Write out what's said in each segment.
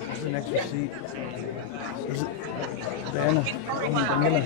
There's an extra seat. Diana, Daniela.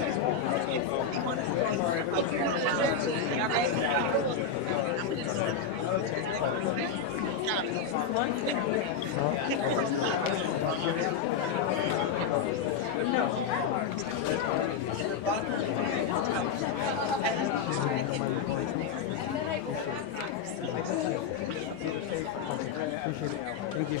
Appreciate it. Thank you.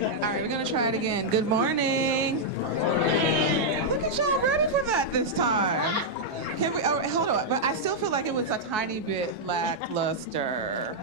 All right, we're gonna try it again. Good morning. Look at y'all ready for that this time. Can we? Oh, hold on. But I still feel like it was a tiny bit lackluster.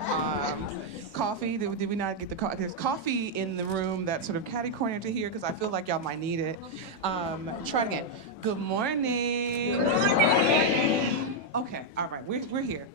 Coffee? Did we not get the coffee? There's coffee in the room that's sort of catty-cornered to here because I feel like y'all might need it. Try it again. Good morning. Good morning. Okay. All right. We're here.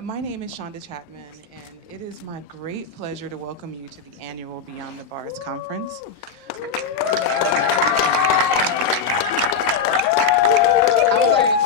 My name is Shonda Chapman, and it is my great pleasure to welcome you to the annual Beyond the Bars conference. I was like,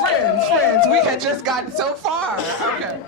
friends, we had just gotten so far. Okay.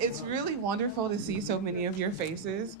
It's really wonderful to see so many of your faces.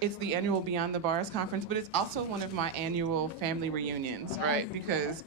It's the annual Beyond the Bars conference, but it's also one of my annual family reunions, right? Because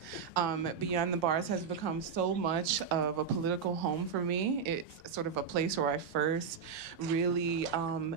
Beyond the Bars has become so much of a political home for me. It's sort of a place where I first really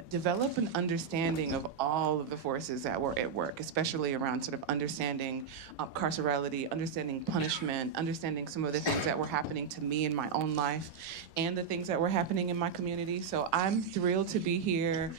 developed an understanding of all of the forces that were at work, especially around sort of understanding carcerality, understanding punishment, understanding some of the things that were happening to me in my own life and the things that were happening in my community. So I'm thrilled to be here.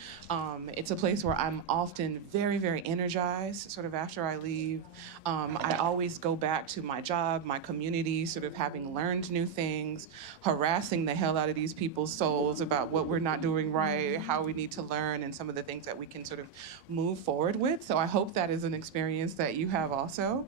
It's a place where I'm often very, very energized, sort of after I leave. I always go back to my job, my community, sort of having learned new things, harassing the hell out of these people's souls about what we're not doing right, how we need to learn, and some of the things that we can sort of move forward with. So I hope that is an experience that you have also.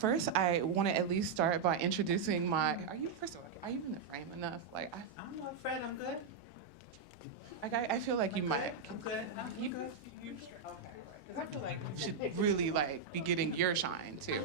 First I want to at least start by introducing are you in the frame enough? I'm not afraid, I'm good. I feel like you might. I'm good. You good? Okay. Because I feel like you should really be getting your shine too.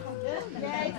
Okay.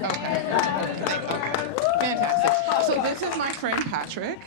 Fantastic. So this is my friend Patrick,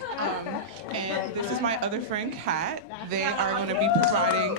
and this is my other friend Kat. They are going to be providing,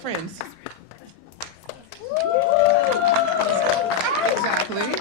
friends. Exactly.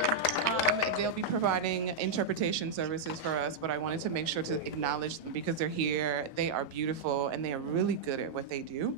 They'll be providing interpretation services for us, but I wanted to make sure to acknowledge them because they're here. They are beautiful, and they are really good at what they do.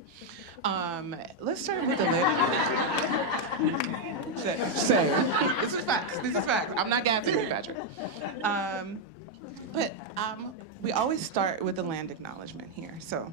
Let's start with the list. Same. This is facts. I'm not gassing you, Patrick. But we always start with the land acknowledgement here. So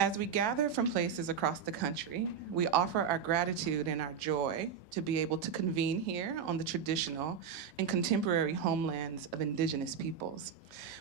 As we gather from places across the country, we offer our gratitude and our joy to be able to convene here on the traditional and contemporary homelands of Indigenous peoples.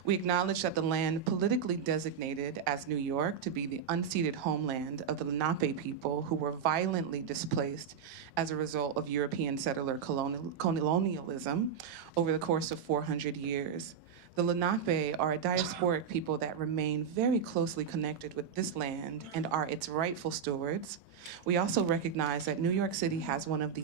We acknowledge that the land politically designated as New York to be the unceded homeland of the Lenape people who were violently displaced as a result of European settler colonialism over the course of 400 years. The Lenape are a diasporic people that remain very closely connected with this land and are its rightful stewards. We also recognize that New York City has one of the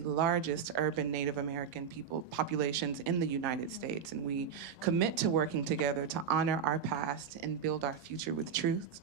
largest urban Native American populations in the United States, and we commit to working together to honor our past and build our future with truth.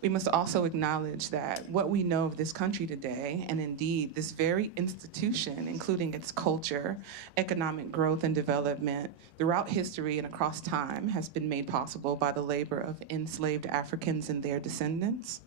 We must also acknowledge that what we know of this country today, and indeed this very institution, including its culture, economic growth and development throughout history and across time, has been made possible by the labor of enslaved Africans and their descendants.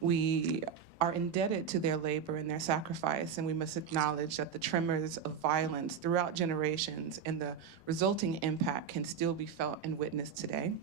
We are indebted to their labor and their sacrifice, and we must acknowledge that the tremors of violence throughout generations and the resulting impact can still be felt and witnessed today.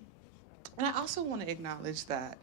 And I also want to acknowledge that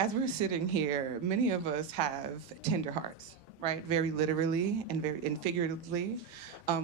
as we're sitting here, many of us have tender hearts, right? Very literally and figuratively.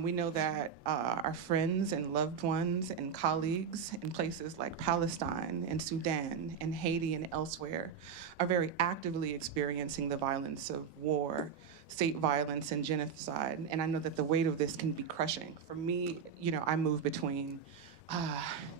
We know that our friends and loved ones and colleagues in places like Palestine and Sudan and Haiti and elsewhere are very actively experiencing the violence of war, state violence, and genocide. And I know that the weight of this can be crushing. For me, I move between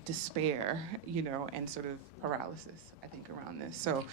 despair, and sort of paralysis, I think, around this. So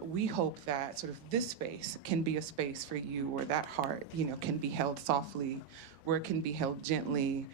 we hope that sort of this space can be a space for you where that heart, can be held softly, where it can be held gently,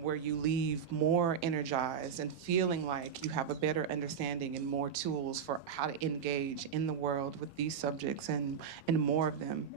where you leave more energized and feeling like you have a better understanding and more tools for how to engage in the world with these subjects and more of them.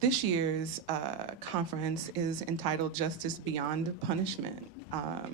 This year's conference is entitled Justice Beyond Punishment,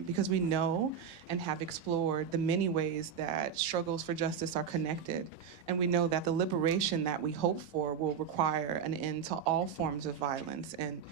because we know and have explored the many ways that struggles for justice are connected. And we know that the liberation that we hope for will require an end to all forms of violence. And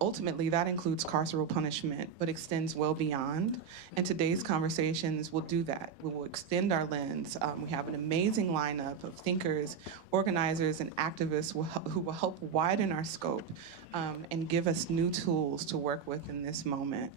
ultimately, that includes carceral punishment, but extends well beyond. And today's conversations will do that. We will extend our lens. We have an amazing lineup of thinkers, organizers, and activists who will help widen our scope and give us new tools to work with in this moment.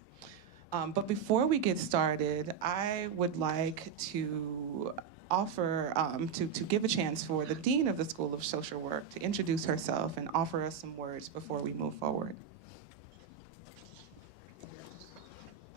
But before we get started, I would like to offer, to give a chance for the Dean of the School of Social Work to introduce herself and offer us some words before we move forward.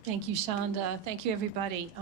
Thank you, Shonda. Thank you, everybody.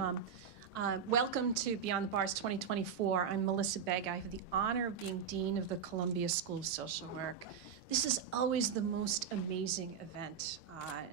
Welcome to Beyond the Bars 2024. I'm Melissa Begg. I have the honor of being Dean of the Columbia School of Social Work. This is always the most amazing event,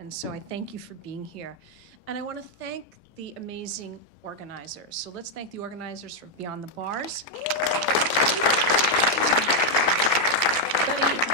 and so I thank you for being here. And I want to thank the amazing organizers. So let's thank the organizers for Beyond the Bars.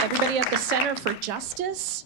Everybody at the Center for Justice,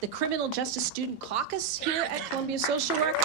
the Criminal Justice Student Caucus here at Columbia Social Work,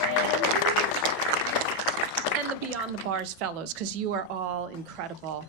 and the Beyond the Bars Fellows, because you are all incredible.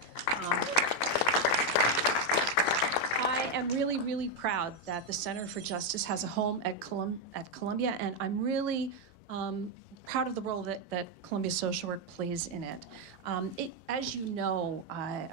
I am really, really proud that the Center for Justice has a home at Columbia, and I'm really proud of the role that Columbia Social Work plays in it. As you know,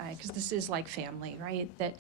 because this is like family, right? That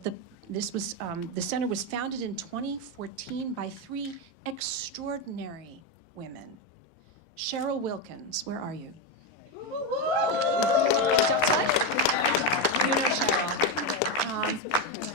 the center was founded in 2014 by 3 extraordinary women. Cheryl Wilkins, where are you? Outside? You know Cheryl.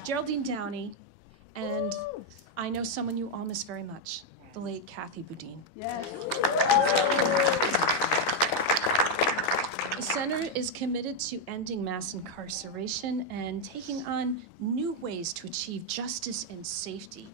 Geraldine Downey, and I know someone you all miss very much, the late Kathy Boudin. Yes. The center is committed to ending mass incarceration and taking on new ways to achieve justice and safety.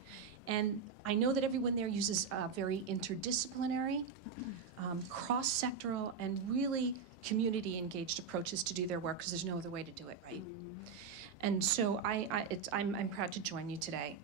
And I know that everyone there uses very interdisciplinary, cross-sectoral, and really community-engaged approaches to do their work, because there's no other way to do it, right? And so I'm proud to join you today.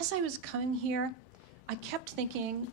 As I was coming here, I kept thinking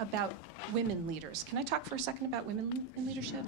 about women leaders. Can I talk for a second about women in leadership?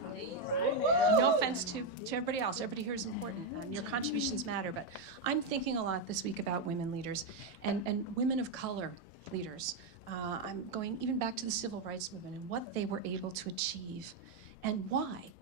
No offense to everybody else. Everybody here is important. Your contributions matter. But I'm thinking a lot this week about women leaders and women of color leaders. I'm going even back to the civil rights movement and what they were able to achieve and why.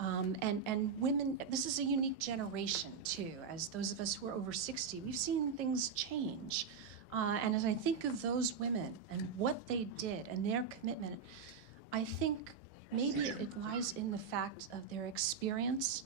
And women, this is a unique generation too, as those of us who are over 60, we've seen things change. And as I think of those women and what they did and their commitment, I think maybe it lies in the fact of their experience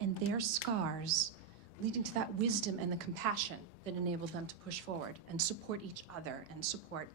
and their scars leading to that wisdom and the compassion that enabled them to push forward and support each other and support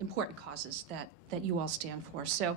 important causes that you all stand for. So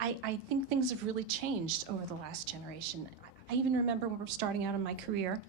I think things have really changed over the last generation. I even remember when we were starting out in my career,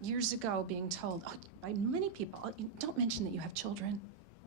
years ago being told by many people, don't mention that you have children.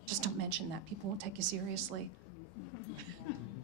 Just don't mention that. People won't take you seriously.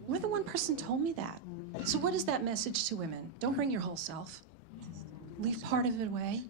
We're the one person told me that. So what is that message to women? Don't bring your whole self. Leave part of it away.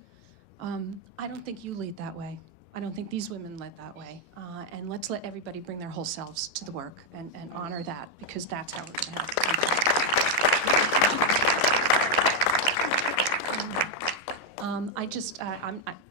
I don't think you lead that way. I don't think these women led that way. And let's let everybody bring their whole selves to the work and honor that, because that's how we're going to have impact.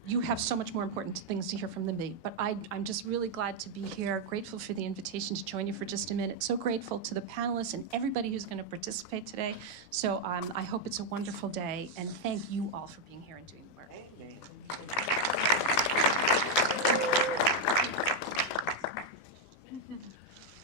You have so much more important things to hear from than me, but I'm just really glad to be here, grateful for the invitation to join you for just a minute, so grateful to the panelists and everybody who's going to participate today. So I hope it's a wonderful day, and thank you all for being here and doing the work.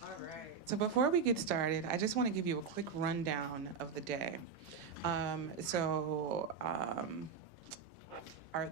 All right. So before we get started, I just want to give you a quick rundown of the day.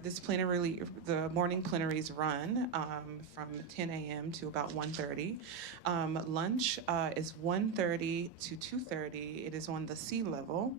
This plenary, the morning plenaries run from 10 a.m. to about 1:30. Lunch is 1:30 to 2:30. It is on the sea level.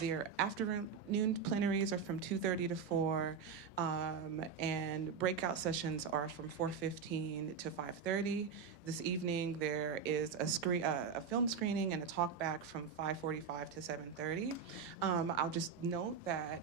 Their afternoon plenaries are from 2:30 to 4, and breakout sessions are from 4:15 to 5:30. This evening there is a film screening and a talk back from 5:45 to 7:30. I'll just note that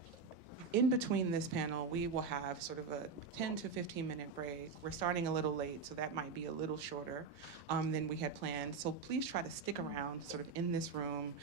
in between this panel, we will have sort of a 10 to 15 minute break. We're starting a little late, so that might be a little shorter than we had planned. So please try to stick around sort of in this room.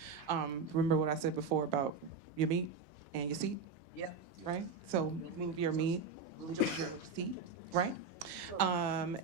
Remember what I said before about your meat and your seat? Yeah. Right? So move your meat, move your seat, right?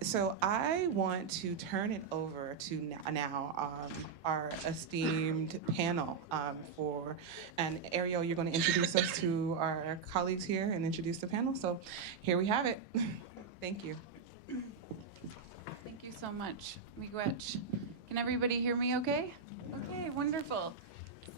So I want to turn it over to now our esteemed panel and Ariel, you're going to introduce us to our colleagues here and introduce the panel. So here we have it. Thank you. Thank you so much, Miigwech. Can everybody hear me okay? Okay, wonderful.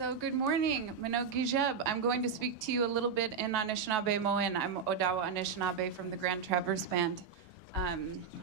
So good morning, Minogijeb. I'm going to speak to you a little bit in Anishinaabe Moen. I'm Odawa Anishinaabe from the Grand Traverse Band.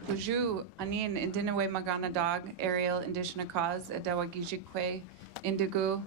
Uju anin indinawe magana dog Ariel indishna cause Odawa Gijikwe Indigu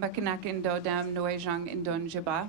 Makinak Indodam Noejang Indon Jiba.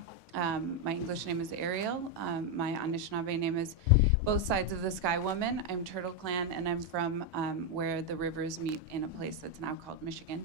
My English name is Ariel. My Anishinaabe name is Both Sides of the Sky Woman. I'm Turtle Clan, and I'm from where the rivers meet in a place that's now called Michigan.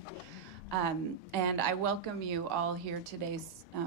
And I welcome you all here today.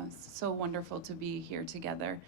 So wonderful to be here together.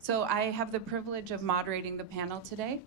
So I have the privilege of moderating the panel today.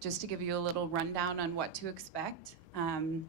Just to give you a little rundown on what to expect. I'm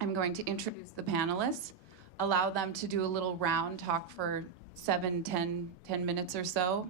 going to introduce the panelists, allow them to do a little round talk for 10 minutes or so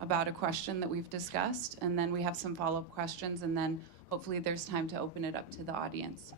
about a question that we've discussed, and then we have some follow-up questions, and then hopefully there's time to open it up to the audience.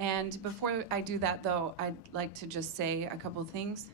And before I do that, though, I'd like to just say a couple things.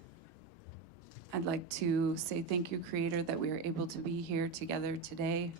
I'd like to say thank you, Creator, that we are able to be here together today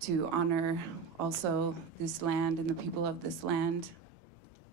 to honor also this land and the people of this land,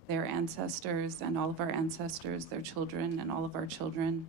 their ancestors and all of our ancestors, their children and all of our children,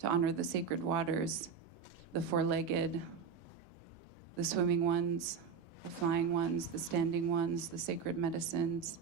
to honor the sacred waters, the four-legged, the swimming ones, the flying ones, the standing ones, the sacred medicines.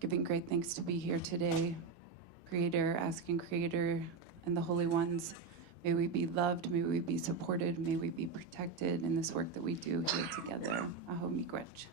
Giving great thanks to be here today. Creator, asking Creator and the Holy Ones, may we be loved, may we be supported, may we be protected in this work that we do here together. Aho miigwech.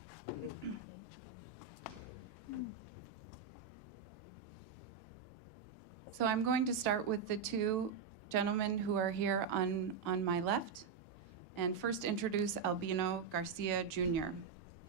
So I'm going to start with the two gentlemen who are here on my left, and first introduce Albino Garcia Jr.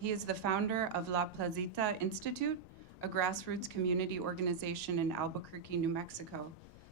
He is the founder of La Plazita Institute, a grassroots community organization in Albuquerque, New Mexico,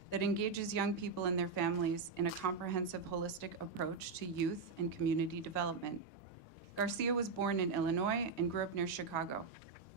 that engages young people and their families in a comprehensive, holistic approach to youth and community development. Garcia was born in Illinois and grew up near Chicago.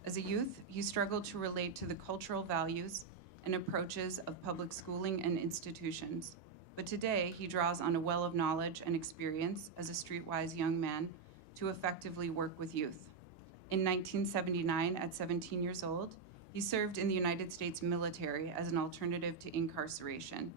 As a youth, he struggled to relate to the cultural values and approaches of public schooling and institutions. But today, he draws on a well of knowledge and experience as a streetwise young man to effectively work with youth. In 1979, at 17 years old, he served in the United States military as an alternative to incarceration.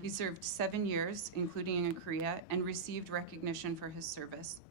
He served 7 years, including in Korea, and received recognition for his service.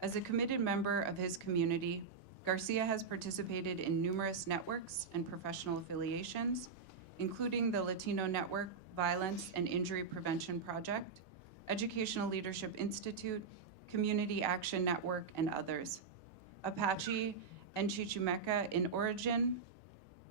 As a committed member of his community, Garcia has participated in numerous networks and professional affiliations, including the Latino Network Violence and Injury Prevention Project, Educational Leadership Institute, Community Action Network, and others. Apache and Chichimeca in origin,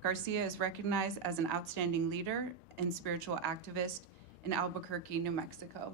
Garcia is recognized as an outstanding leader and spiritual activist in Albuquerque, New Mexico.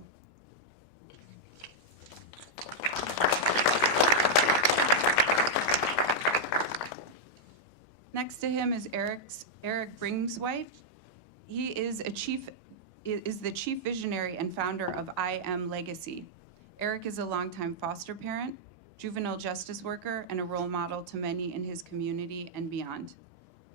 Next to him is Erik Bringswhite. He is the chief visionary and founder of I Am Legacy. Erik is a longtime foster parent, juvenile justice worker, and a role model to many in his community and beyond.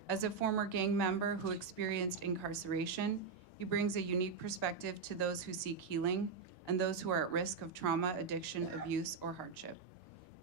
As a former gang member who experienced incarceration, he brings a unique perspective to those who seek healing and those who are at risk of trauma, addiction, abuse, or hardship.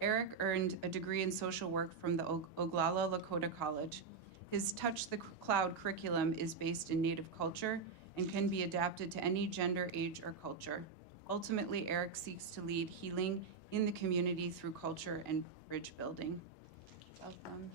Erik earned a degree in social work from the Oglala Lakota College. His Touch the Cloud curriculum is based in Native culture and can be adapted to any gender, age, or culture. Ultimately, Erik seeks to lead healing in the community through culture and bridge building. Welcome.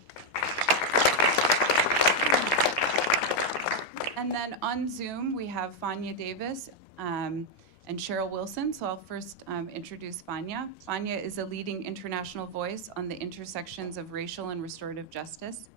And then on Zoom, we have Fania Davis and Cheryl Wilson. So I'll first introduce Fania. Fania is a leading international voice on the intersections of racial and restorative justice.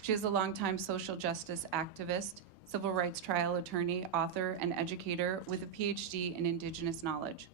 She is a longtime social justice activist, civil rights trial attorney, author, and educator with a PhD in Indigenous knowledge.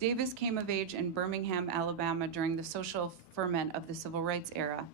Davis came of age in Birmingham, Alabama during the social ferment of the civil rights era.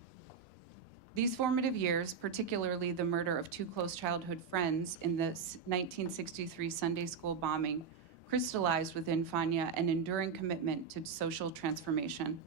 These formative years, particularly the murder of two close childhood friends in the 1963 Sunday school bombing, crystallized within Fania an enduring commitment to social transformation.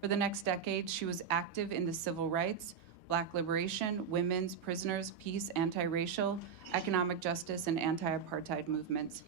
For the next decade, she was active in the civil rights, Black liberation, women's, prisoners, peace, anti-racial, economic justice, and anti-apartheid movements.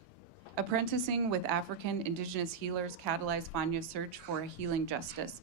Apprenticing with African Indigenous healers catalyzed Fania's search for a healing justice,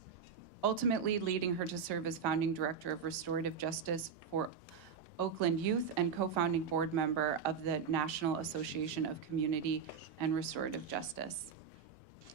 ultimately leading her to serve as founding director of Restorative Justice for Oakland Youth and co-founding board member of the National Association of Community and Restorative Justice.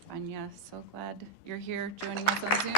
Fania, so glad you're here joining us on Zoom.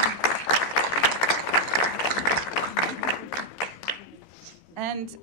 And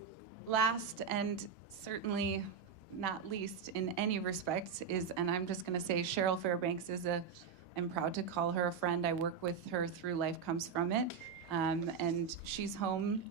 last and certainly not least in any respects is, and I'm just gonna say Cheryl Fairbanks I'm proud to call her a friend. I work with her through Life Comes From It, and she's home,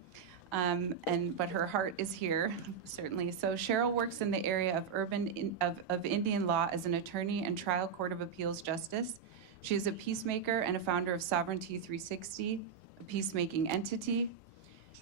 but her heart is here, certainly. So Cheryl works in the area of Indian law as an attorney and trial court of appeals justice. She is a peacemaker and a founder of Sovereignty 360, a peacemaking entity.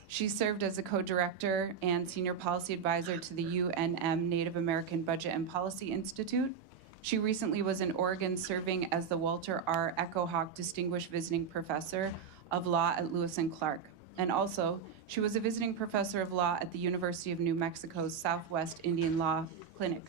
She served as a co-director and senior policy advisor to the UNM Native American Budget and Policy Institute. She recently was in Oregon serving as the Walter R. Echo Hawk Distinguished Visiting Professor of Law at Lewis and Clark. And also, she was a visiting professor of law at the University of New Mexico's Southwest Indian Law Clinic.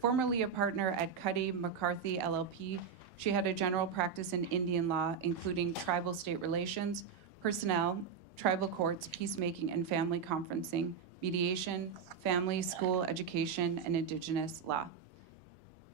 Formerly a partner at Cuddy McCarthy LLP, she had a general practice in Indian law, including tribal state relations, personnel, tribal courts, peacemaking and family conferencing, mediation, family, school, education, and Indigenous law.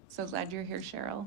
So glad you're here, Cheryl.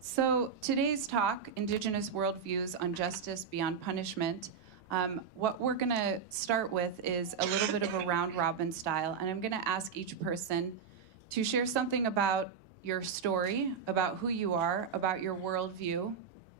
So today's talk, Indigenous Worldviews on Justice Beyond Punishment, what we're gonna start with is a little bit of a round robin style, and I'm gonna ask each person to share something about your story, about who you are, about your worldview,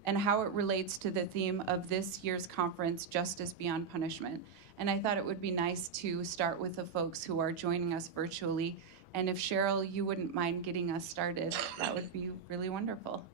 and how it relates to the theme of this year's conference, Justice Beyond Punishment. And I thought it would be nice to start with the folks who are joining us virtually. And if Cheryl, you wouldn't mind getting us started, that would be really wonderful.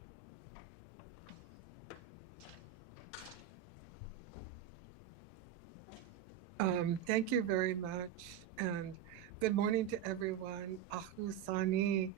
Thank you very much, and good morning to everyone. Ahu Sani,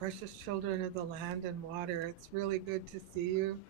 precious children of the land and water. It's really good to see you.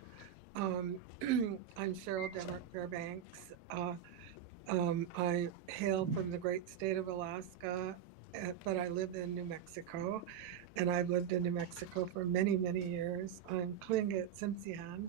I'm Cheryl Fairbanks. I hail from the great state of Alaska, but I live in New Mexico, and I've lived in New Mexico for many, many years. I'm Tlingit Tsimshian.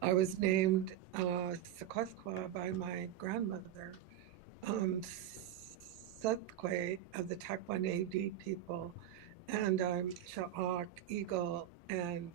I was named Sequesqua by my grandmother, Sutque of the Taekwondo people, and I'm Cha'ak Eagle and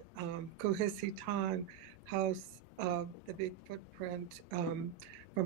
Kuhisitan, House of the Big Footprint from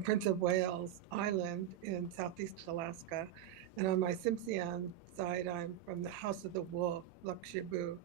Prince of Wales Island in Southeast Alaska. And on my Tsimshian side, I'm from the House of the Wolf, Lukshibu.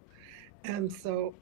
And so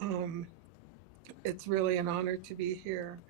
it's really an honor to be here.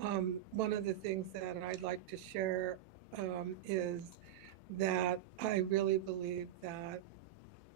One of the things that I'd like to share is that I really believe that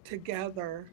together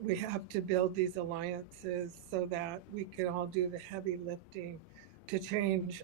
we have to build these alliances so that we can all do the heavy lifting to change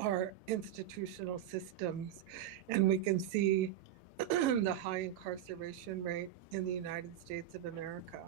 our institutional systems. And we can see the high incarceration rate in the United States of America.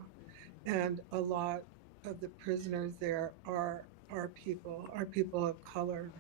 And a lot of the prisoners there are people of color.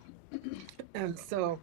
And so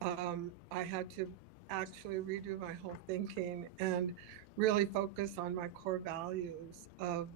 I had to actually redo my whole thinking and really focus on my core values of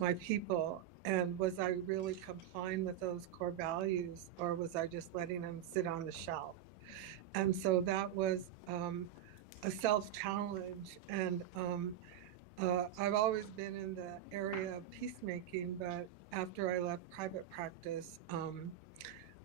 my people. And was I really complying with those core values, or was I just letting them sit on the shelf? And so that was a self-challenge. And I've always been in the area of peacemaking, but after I left private practice,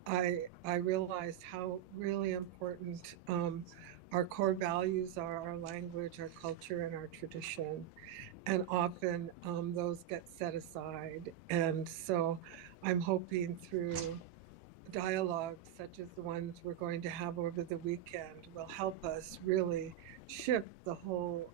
I realized how really important our core values are, our language, our culture, and our tradition. And often those get set aside. And so I'm hoping through dialogues such as the ones we're going to have over the weekend will help us really shift the whole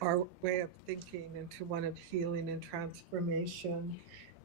our way of thinking into one of healing and transformation.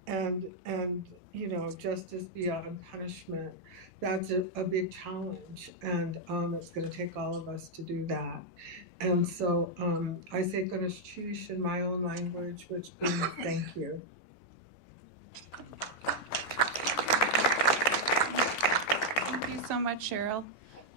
And you know, justice beyond punishment, that's a big challenge, and it's going to take all of us to do that. And so I say Ganesh Chish in my own language, which means thank you. Thank you so much, Cheryl.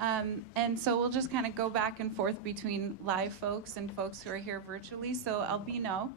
And so we'll just kind of go back and forth between live folks and folks who are here virtually. So Albino,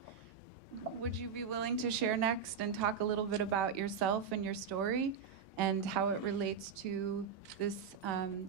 would you be willing to share next and talk a little bit about yourself and your story and how it relates to this,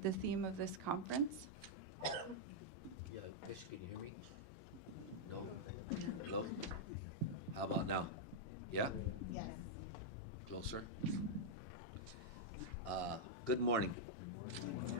the theme of this conference? Yeah, Fish, can you hear me? No? Hello? How about now? Yeah? Yes. Closer? Good morning.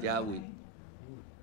Yawi.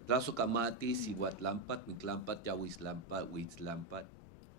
Raso kamati si wat lampat, miglampat yawis lampat, wits lampat.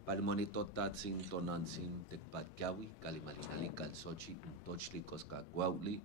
Palimonito tatsing tonansing tekpat yawi, kalimalinali kalsochi, tochli koska guauli.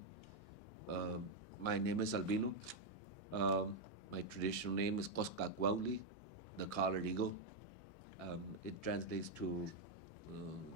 My name is Albino. My traditional name is Koska Guauli, the collared eagle. It translates to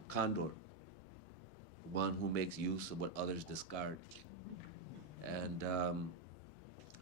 condor, one who makes use of what others discard. And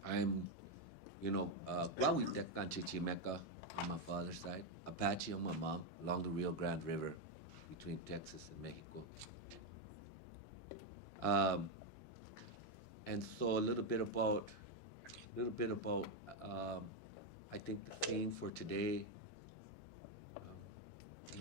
I'm, Guawi Tekanchichimeca on my father's side, Apache on my mom, along the Rio Grande River between Texas and Mexico. And so a little bit about I think the theme for today.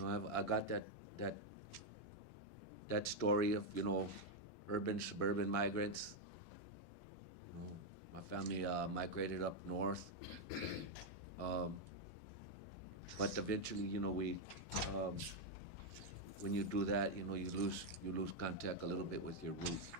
I got that story of urban suburban migrants. My family migrated up north, but eventually, we when you do that, you lose contact a little bit with your roots.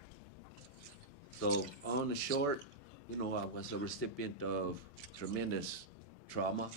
So on the short, I was a recipient of tremendous trauma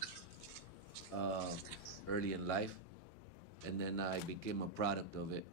early in life, and then I became a product of it,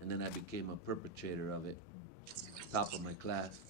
and then I became a perpetrator of it, top of my class.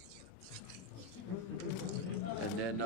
And then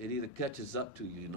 it either catches up to you,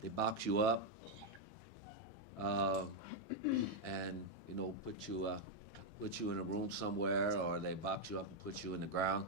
they box you up, and put you in a room somewhere, or they box you up and put you in the ground.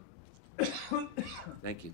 Thank you.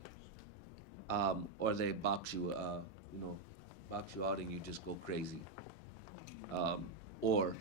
Or they box you, box you out and you just go crazy. Or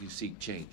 you seek change.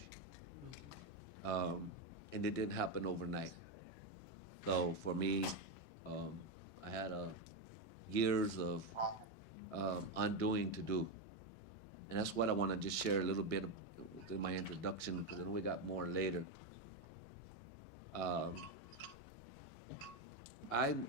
And it didn't happen overnight. So for me, I had years of undoing to do. And that's what I want to just share a little bit in my introduction, because then we got more later. I'm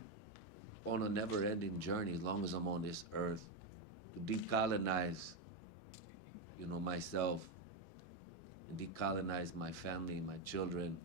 on a never-ending journey as long as I'm on this earth to decolonize, myself, and decolonize my family, my children,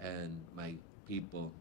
and my people.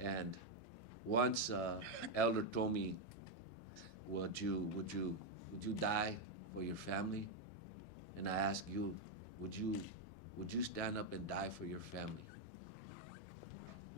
And once elder told me, would you die for your family? And I asked you, would you stand up and die for your family?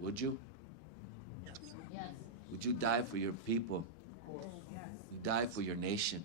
Would you? Yes. Would you die for your people? Yes. You die for your nation?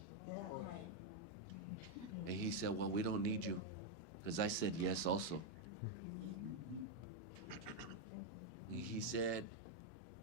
And he said, well, we don't need you. Because I said yes also. He said,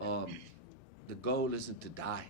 the goal isn't to die.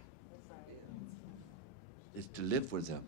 It's to live for them.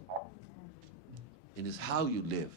And it's how you live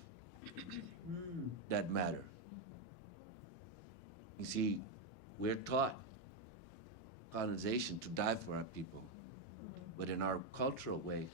that matter. You see, we're taught colonization to die for our people. But in our cultural way,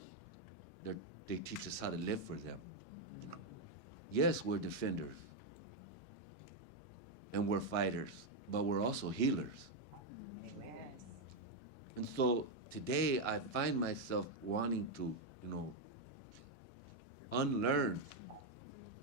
they teach us how to live for them. Yes, we're defenders. And we're fighters. But we're also healers. Amen. And so today I find myself wanting to, unlearn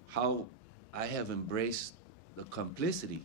how I have embraced the complicity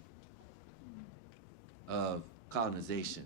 of colonization.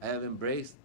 I have embraced,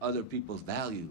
other people's values.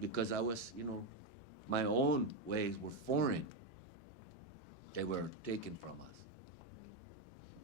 Because I was, my own ways were foreign. They were taken from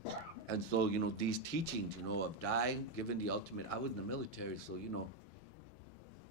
us. And so, these teachings, of dying, giving the ultimate, I was in the military, so,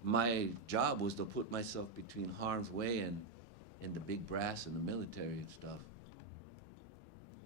my job was to put myself between harm's way and the big brass and the military and stuff.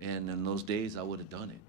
And in those days, I would have done it.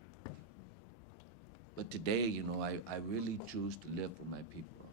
But today, I really choose to live for my people,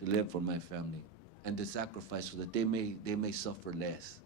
to live for my family, and to sacrifice so that they may suffer less.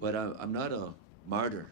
But I'm not a martyr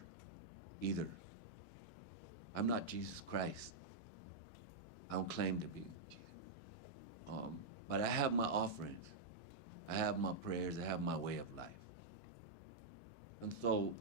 either. I'm not Jesus Christ. I don't claim to be. But I have my offerings. I have my prayers. I have my way of life. And so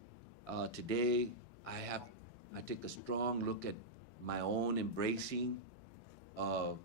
today I take a strong look at my own embracing of,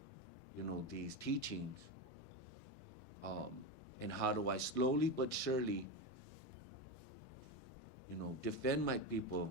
these teachings. And how do I slowly but surely, defend my people,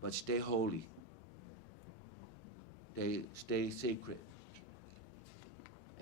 but stay holy. They stay sacred.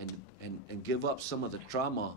And give up some of the trauma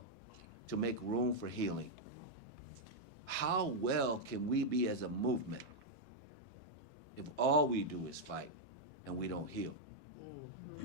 to make room for healing. How well can we be as a movement if all we do is fight and we don't heal,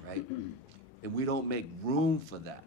right? And we don't make room for that.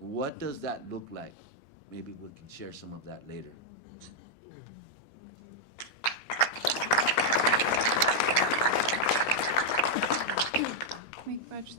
What does that look like? Maybe we can share some of that later.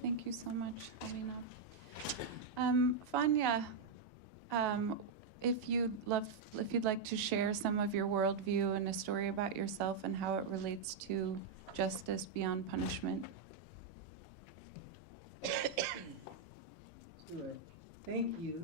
Thank you so much, Albino. Fania, if you'd like to share some of your worldview and a story about yourself and how it relates to justice beyond punishment. Sure. Thank you.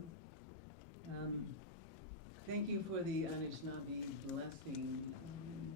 Thank you for the Anishinaabe blessing.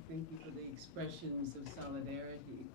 Thank you for the expressions of solidarity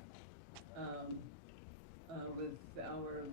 with our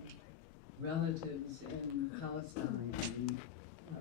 relatives in Palestine,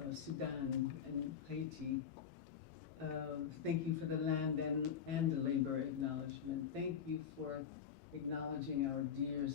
and Sudan, and Haiti. Thank you for the land and the labor acknowledgement. Thank you for acknowledging our dear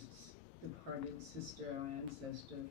departed sister, our ancestor,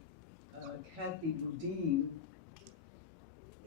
Kathy Boudin.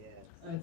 Yes.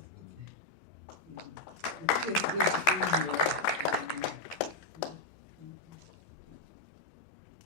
It's good to be here.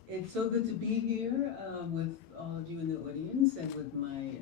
It's so good to be here with all of you in the audience and with my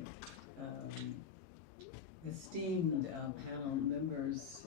esteemed panel members.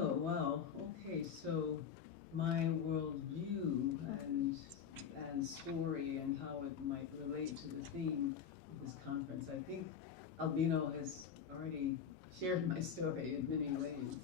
Oh, wow. Okay, so my worldview and story and how it might relate to the theme of this conference. I think Albino has already shared my story in many ways.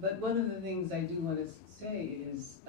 But one of the things I do want to say is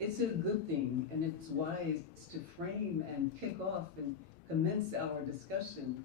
it's a good thing and it's wise to frame and kick off and commence our discussion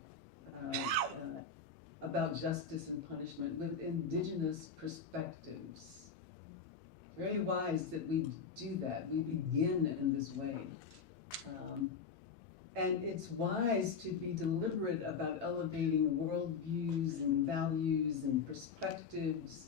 about justice and punishment with Indigenous perspectives. Very wise that we do that. We begin in this way. And it's wise to be deliberate about elevating worldviews and values and perspectives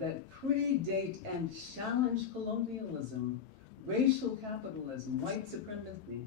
that predate and challenge colonialism, racial capitalism, white supremacy,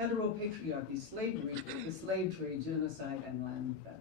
heteropatriarchy, slavery, the slave trade, genocide, and land theft.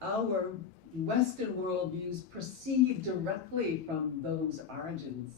Our Western worldviews proceed directly from those origins.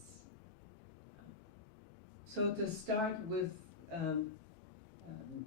So to start with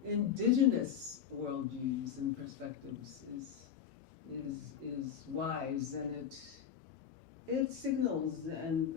Indigenous worldviews and perspectives is wise, and it signals and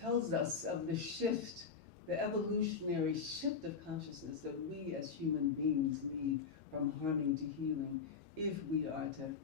tells us of the shift, the evolutionary shift of consciousness that we as human beings need from harming to healing if we are to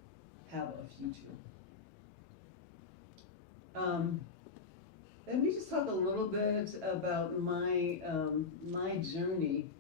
have a future. Let me just talk a little bit about my journey.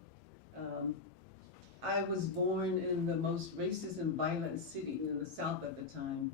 I was born in the most racist and violent city in the South at the time,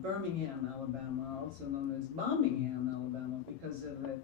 Birmingham, Alabama, also known as Bombingham, Alabama, because of the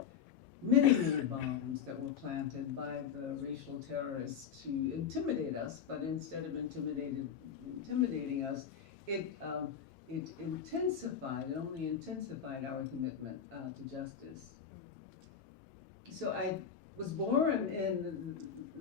many bombs that were planted by the racial terrorists to intimidate us, but instead of intimidating us, it only intensified our commitment to justice. So I was born in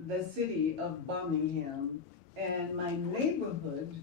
the city of Birmingham, and my neighborhood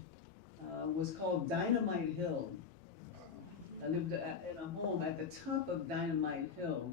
was called Dynamite Hill. I lived in a home at the top of Dynamite Hill,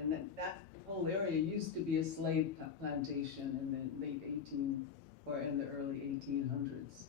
and that whole area used to be a slave plantation in the late in the early 1800s.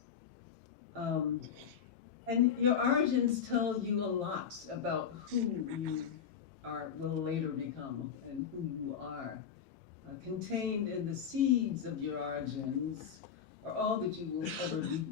And your origins tell you a lot about who you will later become and who you are. Contained in the seeds of your origins are all that you will ever be.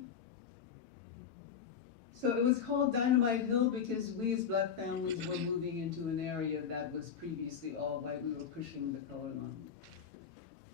So it was called Dynamite Hill because we as Black families were moving into an area that was previously all white. We were pushing the color line.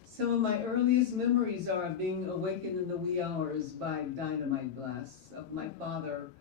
Some of my earliest memories are being awakened in the wee hours by dynamite blasts of my father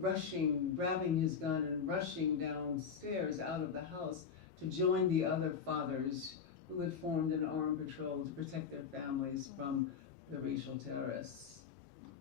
rushing, grabbing his gun and rushing downstairs out of the house to join the other fathers who had formed an armed patrol to protect their families from the racial terrorists.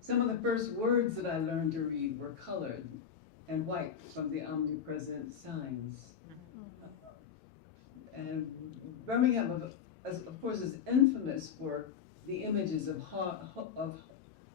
Some of the first words that I learned to read were colored and white from the omnipresent signs. And Birmingham, of course, is infamous for the images of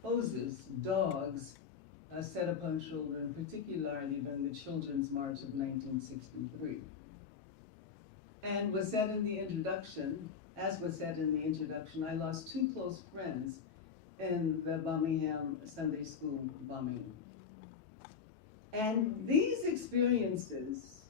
hoses, dogs, set upon children, particularly during the Children's March of 1963. And was said in the introduction, as was said in the introduction, I lost two close friends in the Birmingham Sunday School bombing. And these experiences,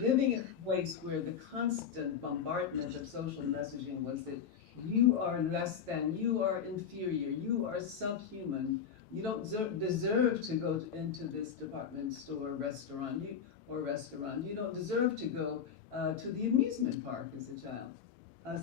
living in a place where the constant bombardment of social messaging was that you are less than, you are inferior, you are subhuman, you don't deserve to go into this department store restaurant, you don't deserve to go to the amusement park as a child.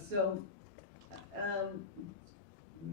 So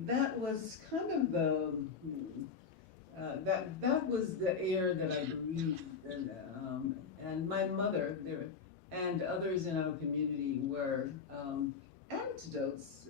that was kind of the, that was the air that I breathed, and my mother and others in our community were antidotes.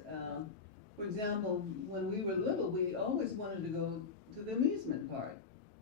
For example, when we were little, we always wanted to go to the amusement park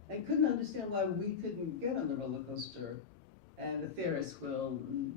and couldn't understand why we couldn't get on the roller coaster and the Ferris wheel, and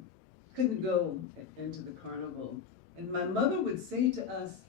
couldn't go into the carnival. And my mother would say to us,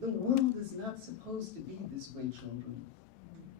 the world is not supposed to be this way, children.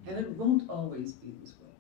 And it won't always be this way.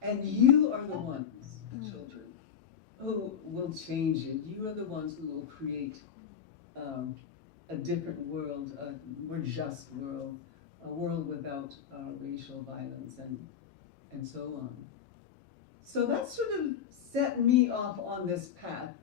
And you are the ones, children, who will change it. You are the ones who will create a different world, a more just world, a world without racial violence and so on. So that sort of set me off on this path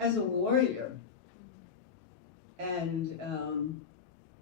as a warrior. And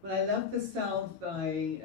when I left the South, I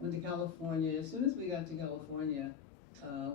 went to California. As soon as we got to California,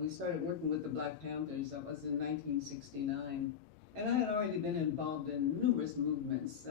we started working with the Black Panthers. That was in 1969. And I had already been involved in numerous movements.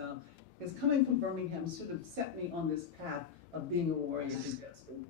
Because coming from Birmingham sort of set me on this path of being a warrior to justice.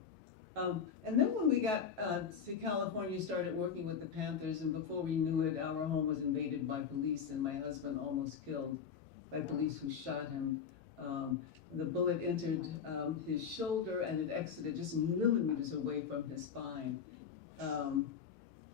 And then when we got to California, started working with the Panthers, and before we knew it, our home was invaded by police, and my husband almost killed by police who shot him. The bullet entered his shoulder, and it exited just millimeters away from his spine.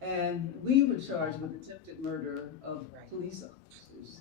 And we were charged with attempted murder of police officers.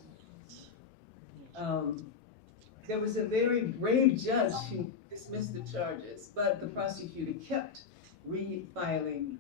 There was a very brave judge who dismissed the charges, but the prosecutor kept refiling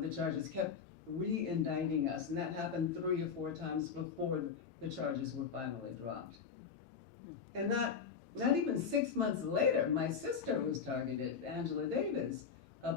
the charges, kept re-indicting us, and that happened 3 or 4 times before the charges were finally dropped. And not even 6 months later, my sister was targeted, Angela Davis,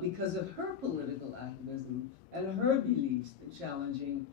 because of her political activism and her beliefs in challenging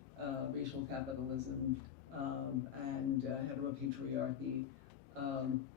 racial capitalism and heteropatriarchy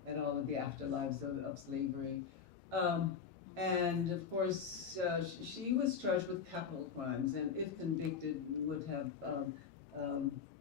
and all of the afterlives of slavery. And of course, she was charged with capital crimes, and if convicted, would have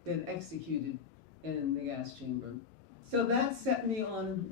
been executed in the gas chamber. So that set me on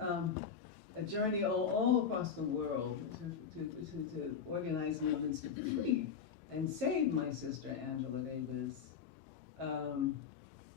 a journey all across the world to organize movements to free and save my sister Angela Davis.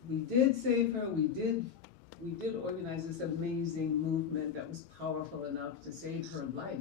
We did save her. We did organize this amazing movement that was powerful enough to save her life,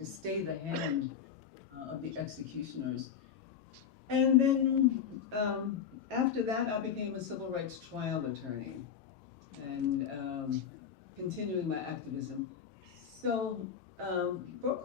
to stay the hand of the executioners. And then after that, I became a civil rights trial attorney and continuing my activism. So for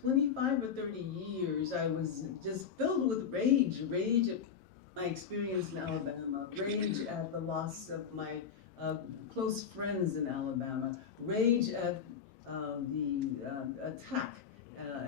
25 or 30 years, I was just filled with rage at my experience in Alabama, rage at the loss of my close friends in Alabama, rage at the attack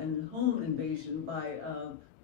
and home invasion by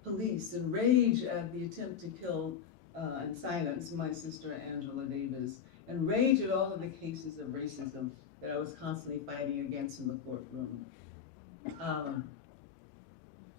police, and rage at the attempt to kill and silence my sister Angela Davis, and rage at all of the cases of racism that I was constantly fighting against in the courtroom.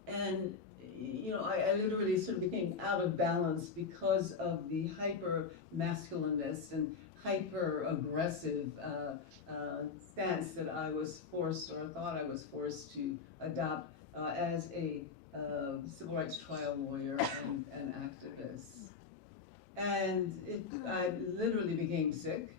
And you know, I literally sort of became out of balance because of the hyper masculineness and hyper aggressive stance that I was forced, or thought I was forced to adopt as a civil rights trial lawyer and activist. And I literally became sick,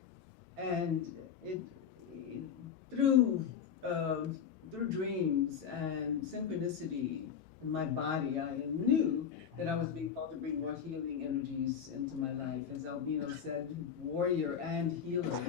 and through dreams and synchronicity in my body, I knew that I was being called to bring more healing energies into my life. As Albino said, warrior and healer.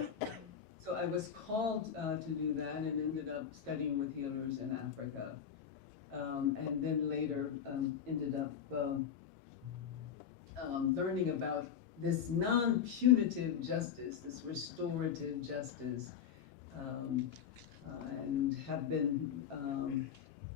So I was called to do that, and ended up studying with healers in Africa. And then later ended up learning about this non-punitive justice, this restorative justice, and have been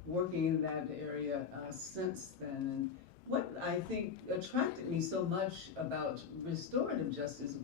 working in that area since then. And what I think attracted me so much about restorative justice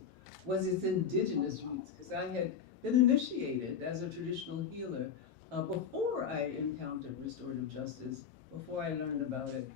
was its indigenous roots, because I had been initiated as a traditional healer before I encountered restorative justice, before I learned about it.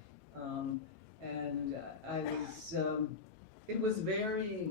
And I was, it was very,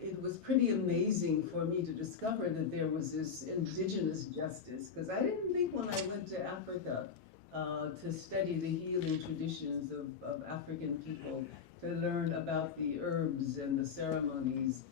it was pretty amazing for me to discover that there was this indigenous justice, because I didn't think when I went to Africa to study the healing traditions of African people, to learn about the herbs and the ceremonies,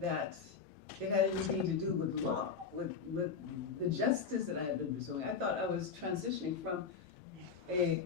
that it had anything to do with law, with the justice that I had been pursuing. I thought I was transitioning from a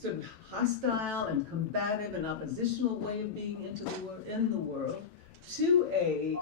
sort of hostile and combative and oppositional way of being in the world to a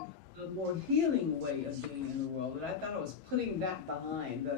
more healing way of being in the world. And I thought I was putting that behind,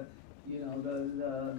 you know, the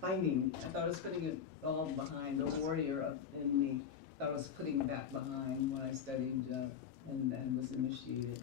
fighting. I thought I was putting it all behind the warrior in me. I thought I was putting that behind when I studied and was initiated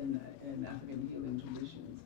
in African healing traditions.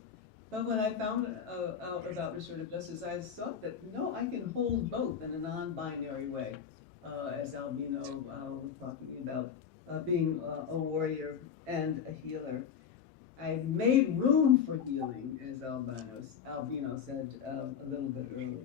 But when I found out about restorative justice, I saw that no, I can hold both in a non-binary way, as Albino was talking about being a warrior and a healer. I made room for healing, as Albino said a little bit earlier.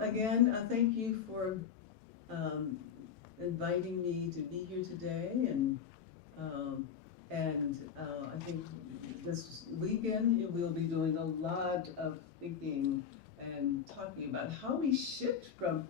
Again, thank you for inviting me to be here today, and I think this weekend we'll be doing a lot of thinking and talking about how we shift from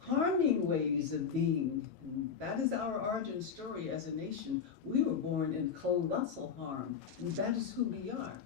harming ways of being. And that is our origin story as a nation. We were born in colossal harm, and that is who we are.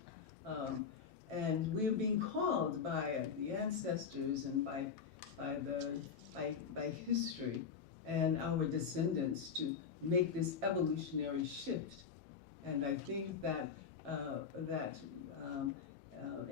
And we are being called by the ancestors and by history and our descendants to make this evolutionary shift. And I think that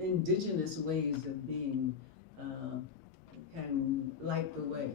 indigenous ways of being can light the way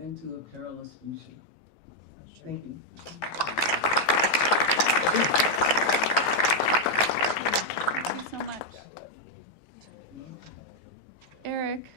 into a perilous future. Thank you. Thank you so much. Erik,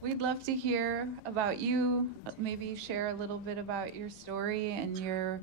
we'd love to hear about you. Maybe share a little bit about your story and your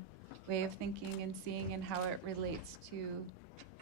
way of thinking and seeing and how it relates to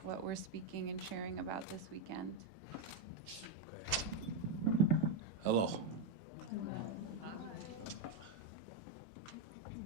what we're speaking and sharing about this weekend. Hello.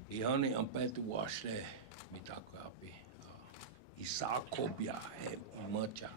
Ihani ampetu washe mitakapi. Isa kopia e imacha.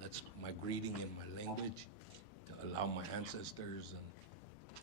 That's my greeting in my language to allow my ancestors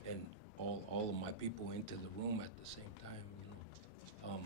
and all of my people into the room at the same time. You know,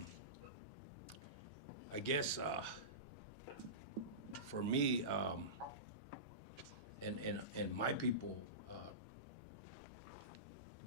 I guess for me and my people,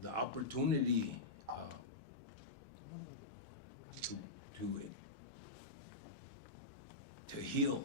the opportunity to heal.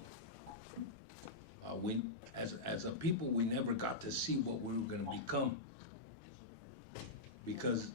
We, as a people, we never got to see what we were going to become because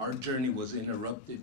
our journey was interrupted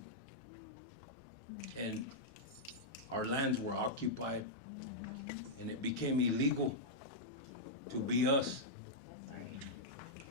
and our lands were occupied and it became illegal to be us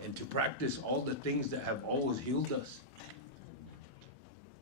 and to practice all the things that have always healed us.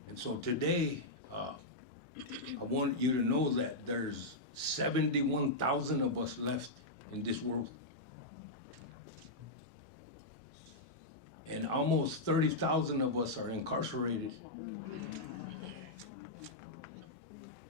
And so today, I want you to know that there's 71,000 of us left in this world. And almost 30,000 of us are incarcerated.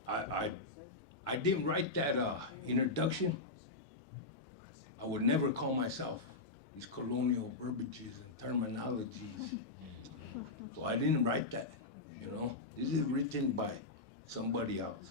I didn't write that introduction. I would never call myself these colonial verbiages and terminologies. So I didn't write that, you know. This is written by somebody else.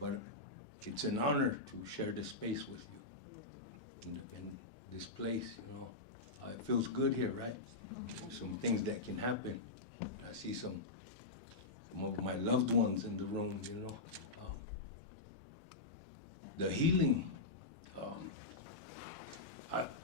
But it's an honor to share this space with you in this place, you know. It feels good here, right? There's some things that can happen. I see some of my loved ones in the room, you know. The healing.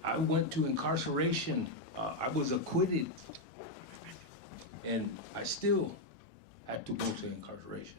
I went to incarceration. I was acquitted, and I still had to go to incarceration.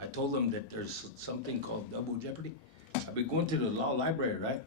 I told them that there's something called double jeopardy. I've been going to the law library, right?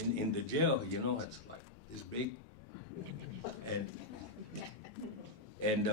In the jail, you know, it's like this big, and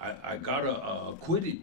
I got acquitted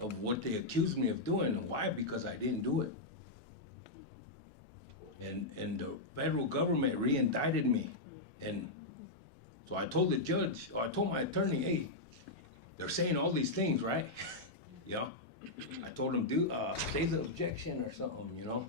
of what they accused me of doing. And why? Because I didn't do it. And the federal government re-indicted me. And so I told the judge, or I told my attorney, hey, they're saying all these things, right? You know? I told him, dude, say the objection or something, you know?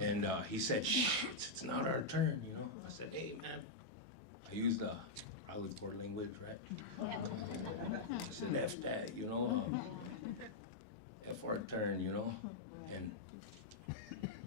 And he said, shh, it's not our turn, you know? I said, hey, man. I used probably poor language, right? I said, F that, you know? F our turn, you know? And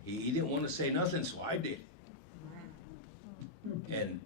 he didn't want to say nothing, so I did. And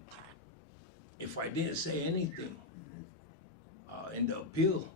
if I didn't say anything in the appeal,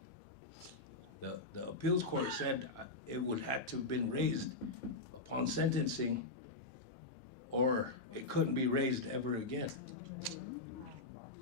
the appeals court said it would have to have been raised upon sentencing, or it couldn't be raised ever again.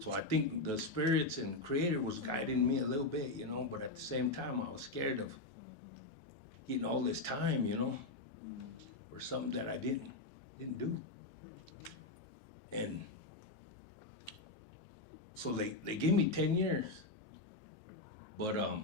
So I think the spirits and creator was guiding me a little bit, you know, but at the same time I was scared of getting all this time, you know, for something that I didn't do. And so they gave me 10 years. But I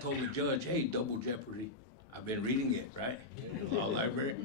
told the judge, hey, double jeopardy. I've been reading it, right? In the law library.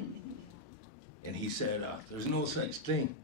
And he said, there's no such thing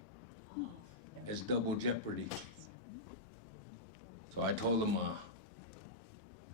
as double jeopardy. So I told him,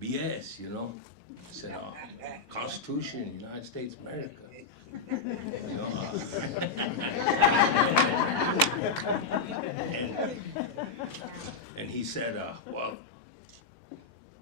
BS, you know? I said, Constitution, United States of America. You know, and he said, well,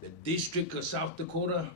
the District of South Dakota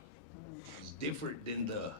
is different than the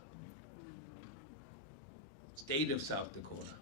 state of South Dakota.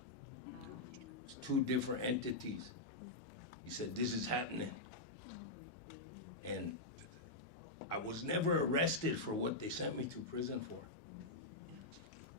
It's two different entities. He said, this is happening. And I was never arrested for what they sent me to prison for.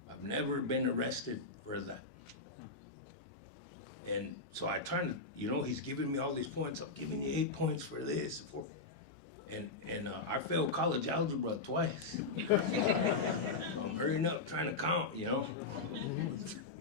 I've never been arrested for that. And so I tried to, you know, he's giving me all these points. I'm giving you 8 points for this. And I failed college algebra twice. I'm hurrying up, trying to count, you know.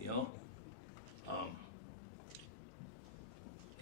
You know.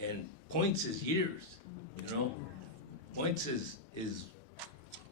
And points is years, you know. Points is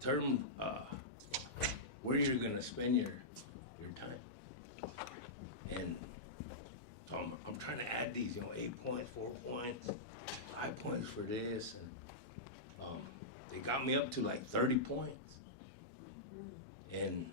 term where you're gonna spend your time. And so I'm trying to add these, you know, 8 points, 4 points, 5 points for this, and they got me up to like 30 points. And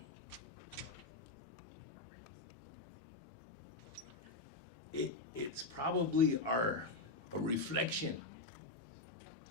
it's probably a reflection,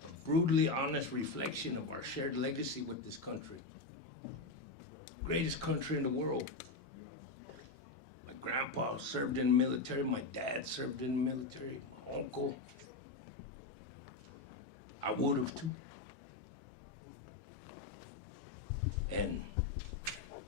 a brutally honest reflection of our shared legacy with this country. Greatest country in the world. My grandpa served in the military, my dad served in the military, my uncle. I would have too.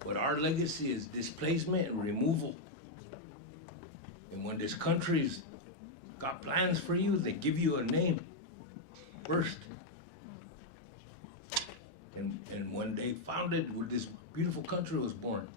But our legacy is displacement and removal. And when this country's got plans for you, they give you a name first. And when they founded, when this beautiful country was born,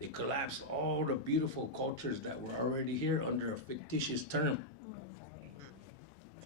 they collapsed all the beautiful cultures that were already here under a fictitious term.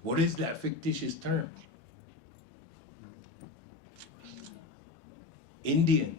What is that fictitious term? Indian.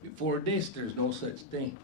Before this, there's no such thing.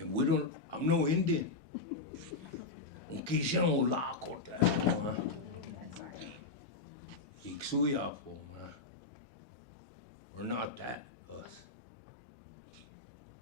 And I'm no Indian. We're not that, us.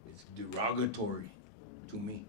It's derogatory to me.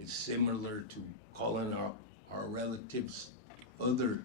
It's similar to calling our relatives other.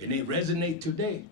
And they resonate today.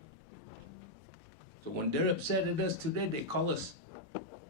So when they're upset at us today, they call us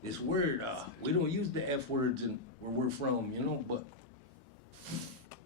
this word. We don't use the F words in where we're from, you know, but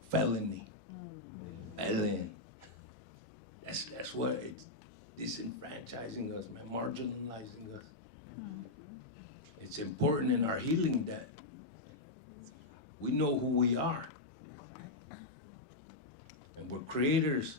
felony. Felon. That's what it's disenfranchising us, man, marginalizing us. It's important in our healing that we know who we are. And we're creators,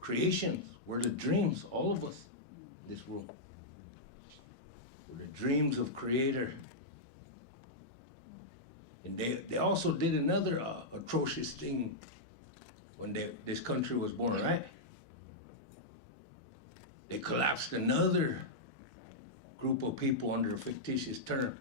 creations. We're the dreams, all of us in this room. We're the dreams of creator. And they also did another atrocious thing when this country was born, right? They collapsed another group of people under a fictitious term.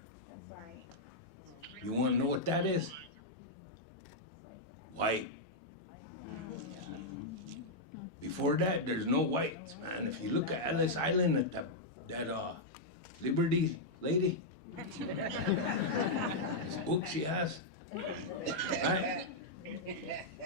You want to know what that is? White. Before that, there's no whites, man. If you look at Ellis Island, at that Liberty lady, this book she has, right?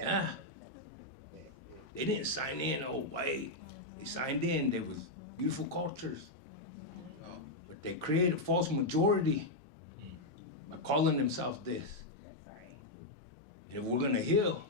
Yeah. They didn't sign in, oh, white. They signed in, there was beautiful cultures. But they created a false majority calling themselves this. And if we're gonna heal,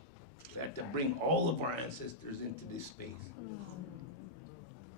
we have to bring all of our ancestors into this space.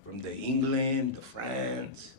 From the England, the France,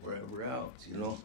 wherever else, you know.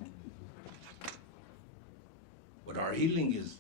But our healing is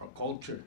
our culture.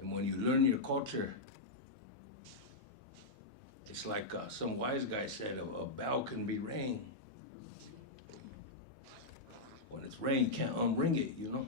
And when you learn your culture, it's like some wise guy said, a bell can be rain. When it's rain, you can't unring it, you know?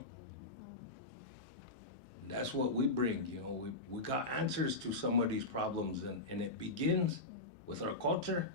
That's what we bring, you know? We got answers to some of these problems, and it begins with our culture,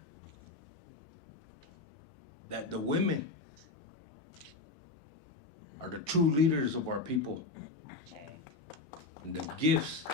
that the women are the true leaders of our people. And the gifts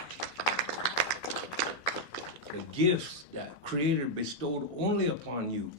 that Creator bestowed only upon you.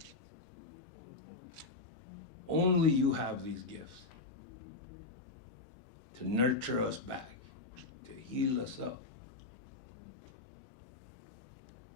Only you have these gifts to nurture us back, to heal us up.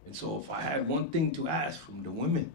And so if I had one thing to ask from the women,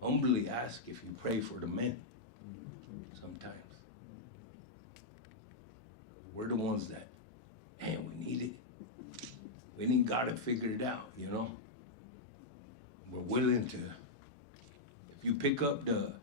humbly ask if you pray for the men sometimes. We're the ones that, man, we need it. We ain't got it figured out, you know? We're willing to, if you pick up the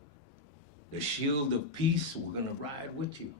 shield of peace, we're gonna ride with you.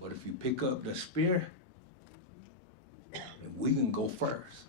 But if you pick up the spear, then we can go first.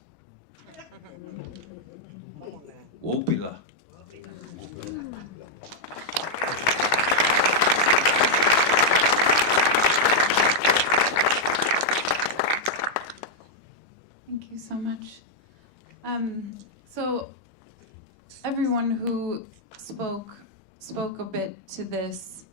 Wopila. Thank you so much. So everyone who spoke a bit to this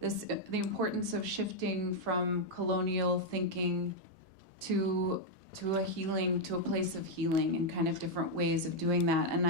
the importance of shifting from colonial thinking to a healing, to a place of healing, and kind of different ways of doing that. And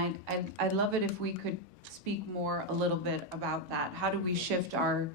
I'd love it if we could speak more a little bit about that. How do we shift our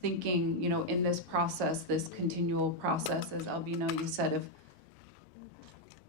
thinking, you know, in this process, this continual process, as Albino, you said, of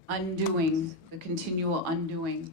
undoing, the continual undoing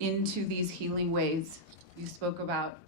into these healing ways. You spoke about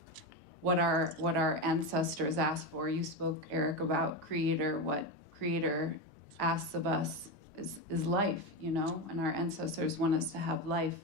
what our ancestors asked for. You spoke, Erik, about Creator, what Creator asks of us is life, you know, and our ancestors want us to have life.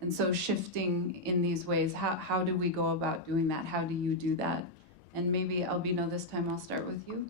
And so shifting in these ways, how do we go about doing that? How do you do that? And maybe, Albino, this time I'll start with you.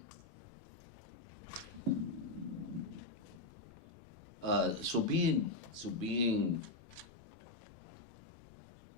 So being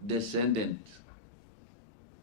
descendant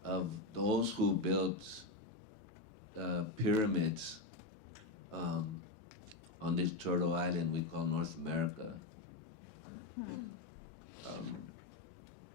of those who built pyramids on this turtle island we call North America.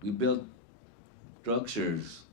We built structures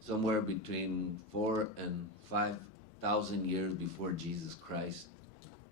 somewhere between 4,000 and 5,000 years before Jesus Christ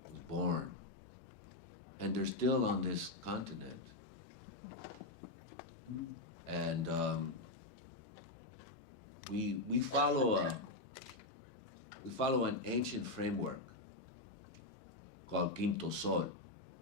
was born. And they're still on this continent. And we follow an ancient framework called Quinto Sol,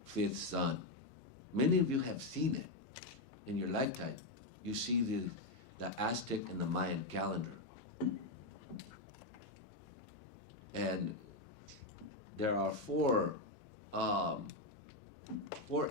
fifth sun. Many of you have seen it in your lifetime. You see the Aztec and the Mayan calendar. And there are four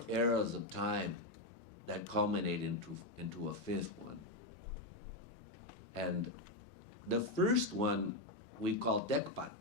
eras of time that culminate into a fifth one. And the first one we call Tecpat,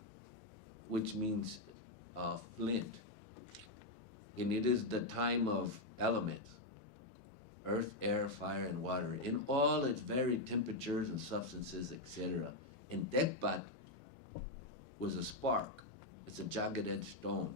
which means flint. And it is the time of elements, earth, air, fire, and water, in all its varied temperatures and substances, etc. And Tecpat was a spark. It's a jagged edged stone.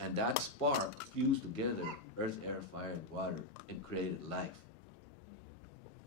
And that spark fused together earth, air, fire, and water and created life.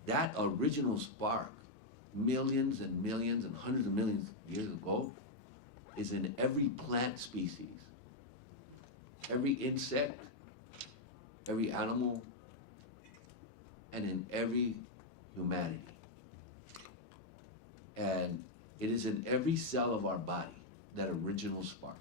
That original spark, millions and millions and hundreds of millions of years ago, is in every plant species, every insect, every animal, and in every humanity. And it is in every cell of our body, that original spark.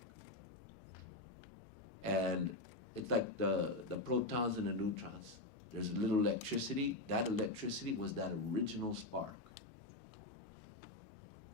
And it's like the protons and the neutrons. There's a little electricity. That electricity was that original spark.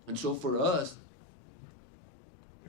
And so for us,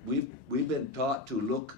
we've been taught to look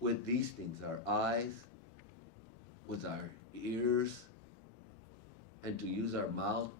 with these things, our eyes, with our ears, and to use our mouth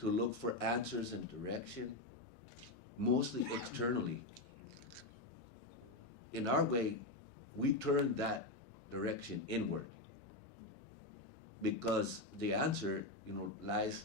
to look for answers and direction, mostly externally. In our way, we turn that direction inward because the answer, lies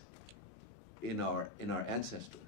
in our ancestors,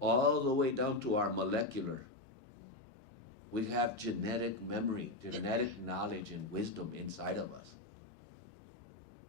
all the way down to our molecular. We have genetic memory, genetic knowledge and wisdom inside of us.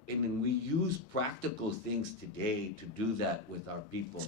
And then we use practical things today to do that with our people.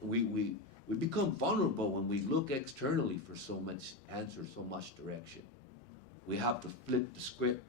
We become vulnerable when we look externally for so much answer, so much direction. We have to flip the script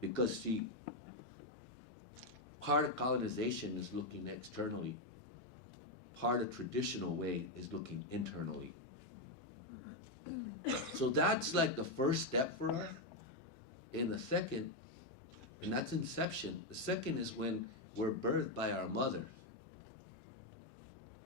because, see, part of colonization is looking externally. Part of traditional way is looking internally. So that's like the first step for us. And the second, and that's inception. The second is when we're birthed by our mother.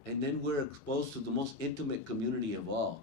And then we're exposed to the most intimate community of all,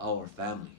our family.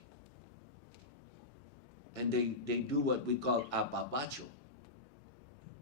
And they do what we call apapacho.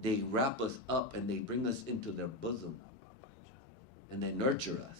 They wrap us up and they bring us into their bosom. And they nurture us.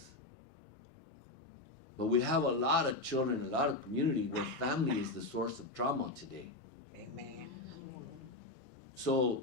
But we have a lot of children, a lot of community where family is the source of trauma today. Amen. So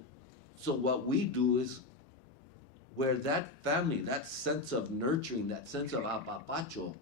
what we do is, where that family, that sense of nurturing, that sense of apapacho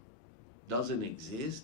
doesn't exist,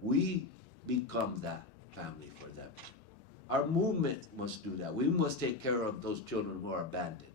we become that family for them. Our movement must do that. We must take care of those children who are abandoned.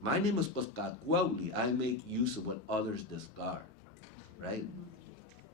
My name is Pascacuauli. I make use of what others discard, right?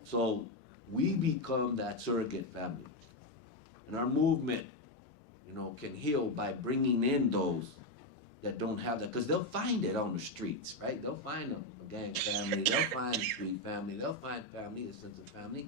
So we become that surrogate family. And our movement, can heal by bringing in those that don't have that, because they'll find it on the streets, right? They'll find a gang family, they'll find a street family, they'll find family, a sense of family.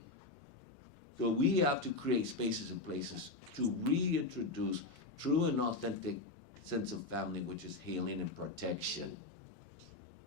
So we have to create spaces and places to reintroduce true and authentic sense of family, which is healing and protection.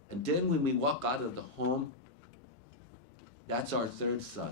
And then when we walk out of the home, that's our third son.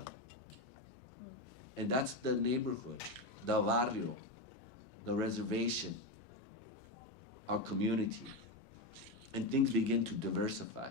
And that's the neighborhood, the barrio, the reservation, our community. And things begin to diversify.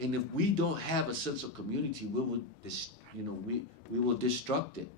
And if we don't have a sense of community, we will destruct it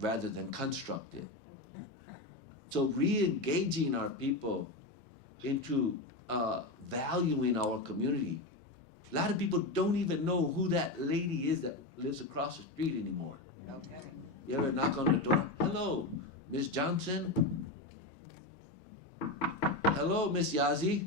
rather than construct it. So re-engaging our people into valuing our community. A lot of people don't even know who that lady is that lives across the street anymore. Okay. You ever knock on the door? Hello, Miss Johnson. Hello, Miss Yazi.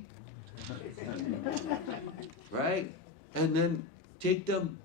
Right? And then take them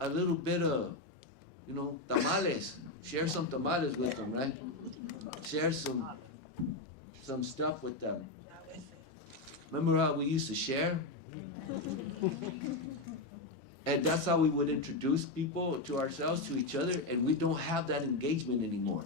a little bit of, tamales. Share some tamales with them, right? Share some stuff with them. Remember how we used to share? And that's how we would introduce people to ourselves, to each other, and we don't have that engagement anymore.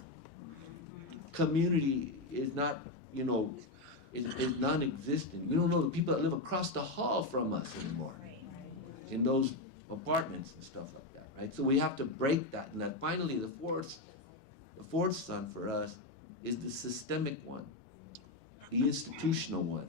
Community is not, is non-existent. We don't know the people that live across the hall from us anymore in those apartments and stuff like that, right? So we have to break that. And then finally, the fourth son for us is the systemic one, the institutional one.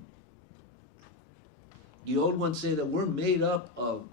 The old ones say that we're made up of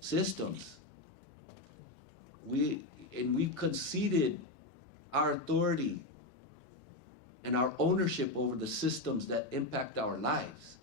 systems. We conceded our authority and our ownership over the systems that impact our lives.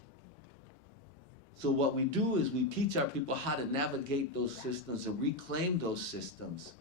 So what we do is we teach our people how to navigate those systems and reclaim those systems.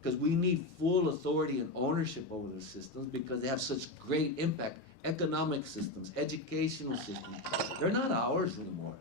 Because we need full authority and ownership over the systems because they have such great impact. Economic systems, educational systems, they're not ours anymore,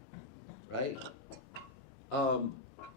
right? All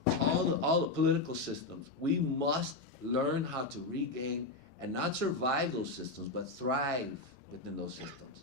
the political systems, we must learn how to regain and not survive those systems, but thrive within those systems,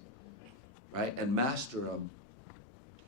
right? And master them,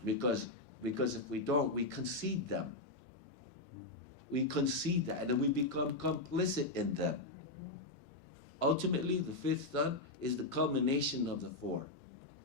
because if we don't, we concede them. we concede that, and then we become complicit in them. Ultimately, the fifth son is the culmination of the four.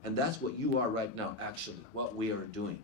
And that's what you are right now, actually, what we are doing.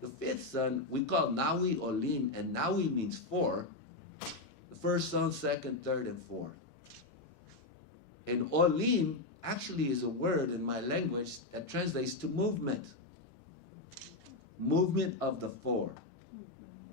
The fifth son, we call Nawi or Lin, and Nawi means four. The first son, second, third, and fourth. And Orland actually is a word in my language that translates to movement. Movement of the four.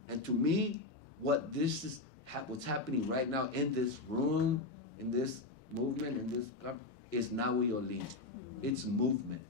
And to me, what this is, what's happening right now in this room, in this movement, in this is Nawi Orland. It's movement,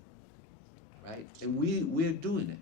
right? And we're doing it.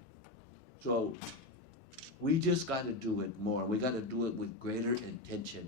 So we just got to do it more. We got to do it with greater intention.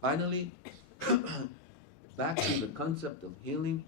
Finally, back to the concept of healing.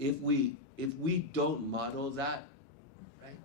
If we don't model that, right,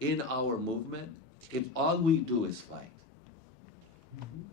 in our movement, if all we do is fight,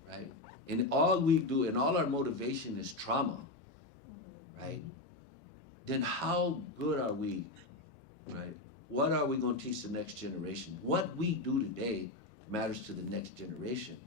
right, and all we do and all our motivation is trauma, right, then how good are we, right? What are we going to teach the next generation? What we do today matters to the next generation.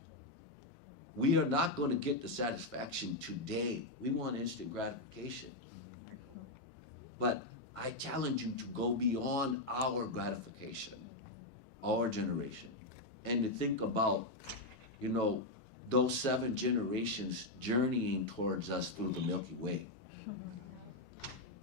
We are not going to get the satisfaction today. We want instant gratification. But I challenge you to go beyond our gratification, our generation, and to think about, you know, those 7 generations journeying towards us through the Milky Way.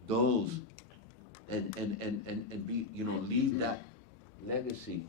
Those, and be, you know, leave that legacy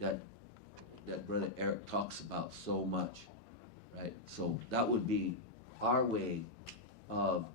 that Brother Erik talks about so much, right? So that would be our way of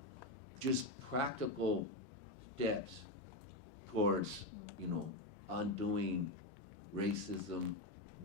just practical steps towards, you know, undoing racism,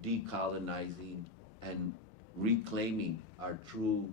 decolonizing, and reclaiming our true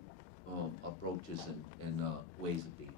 approaches and ways of being.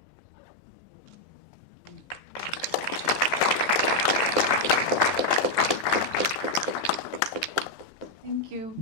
Thank you.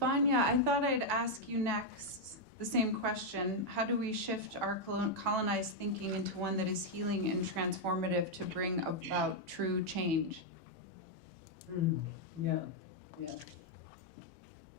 Fania, I thought I'd ask you next the same question. How do we shift our colonized thinking into one that is healing and transformative to bring about true change? Yeah.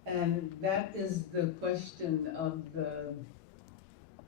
And that is the question of the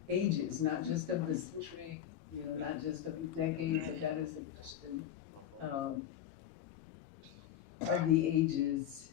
ages, not just of the century, you know, not just of the decade, but that is the question of the ages.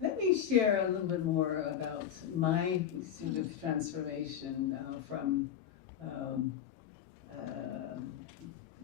Let me share a little bit more about my sort of transformation from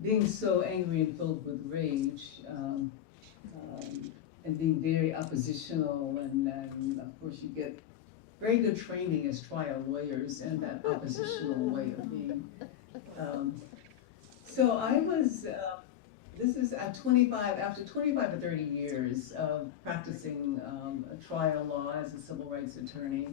being so angry and filled with rage, and being very oppositional, and of course you get very good training as trial lawyers and that oppositional way of being. So I was, this is at 25, after 25 or 30 years of practicing trial law as a civil rights attorney,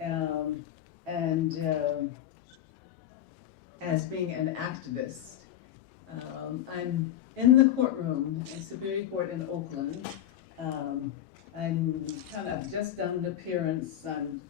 and as being an activist. I'm in the courtroom in Superior Court in Oakland. I'm kind of just done an appearance. I'm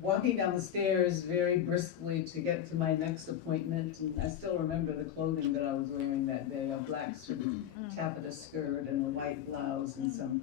walking down the stairs very briskly to get to my next appointment, and I still remember the clothing that I was wearing that day, a black sort of taffeta skirt and a white blouse and some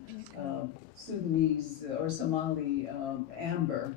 Sudanese or Somali amber,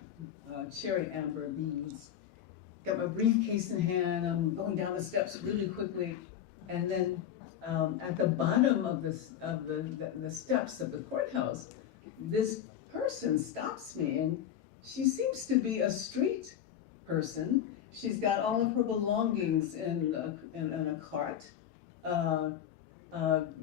cherry amber beads. Got my briefcase in hand, I'm going down the steps really quickly, and then at the bottom of the steps of the courthouse, this person stops me, and she seems to be a street person. She's got all of her belongings in a cart.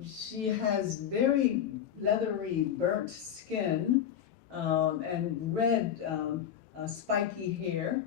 She has very leathery, burnt skin and red, spiky hair.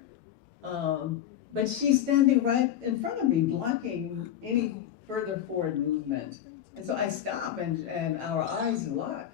But she's standing right in front of me, blocking any further forward movement. And so I stop, and our eyes lock.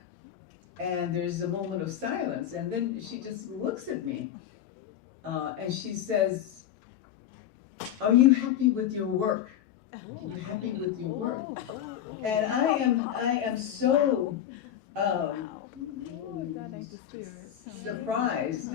And there's a moment of silence, and then she just looks at me, and she says, "Are you happy with your work? Are you happy with your work?" And I am so surprised,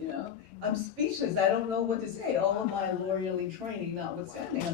you know, I'm speechless. I don't know what to say. All of my lawyerly training notwithstanding,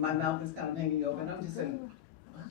my mouth is kind of hanging open. I'm just saying, what?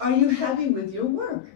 Are you happy with your work?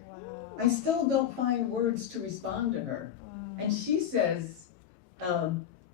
I still don't find words to respond to her. And she says,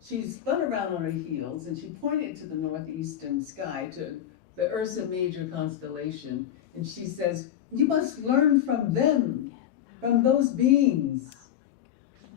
she spun around on her heels and she pointed to the northeastern sky, to the Ursa Major constellation. And she says, you must learn from them, from those beings.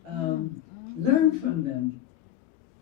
Learn from them.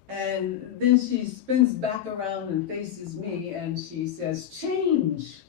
And then she spins back around and faces me and she says, change.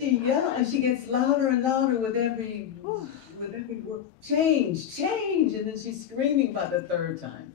Yeah, and she gets louder and louder with every word. Change, change. And then she's screaming about the third time.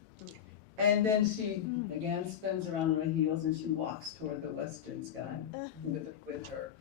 And then she again spins around on her heels and she walks toward the western sky with her.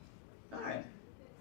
All right.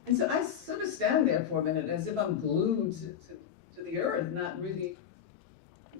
And so I sort of stand there for a minute as if I'm glued to the earth, not really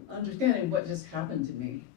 understanding what just happened to me.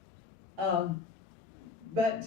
But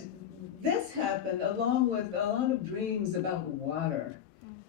this happened along with a lot of dreams about water.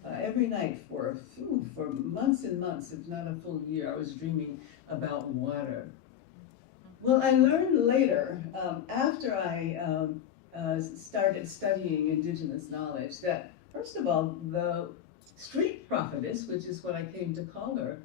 Every night for months and months, if not a full year, I was dreaming about water. Well, I learned later, after I started studying Indigenous knowledge, that first of all, the street prophetess, which is what I came to call her,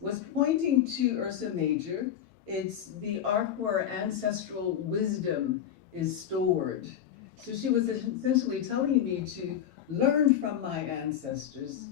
was pointing to Ursa Major. It's the ark where ancestral wisdom is stored. So she was essentially telling me to learn from my ancestors.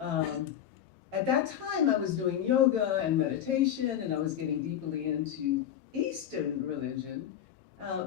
At that time, I was doing yoga and meditation, and I was getting deeply into Eastern religion.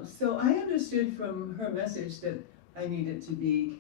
So I understood from her message that I needed to be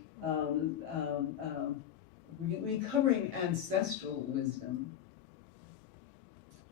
recovering ancestral wisdom.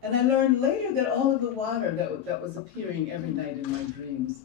And I learned later that all of the water that was appearing every night in my dreams,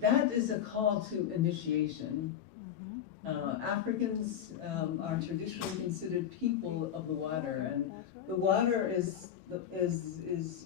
that is a call to initiation. Africans are traditionally considered people of the water, and the water is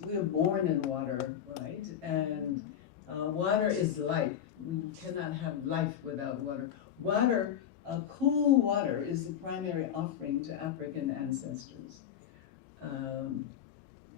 we are born in water, right? And water is life. We cannot have life without water. Water, cool water, is the primary offering to African ancestors.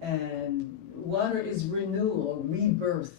And water is renewal, rebirth,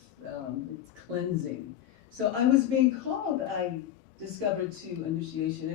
it's cleansing. So I was being called, I discovered, to initiation.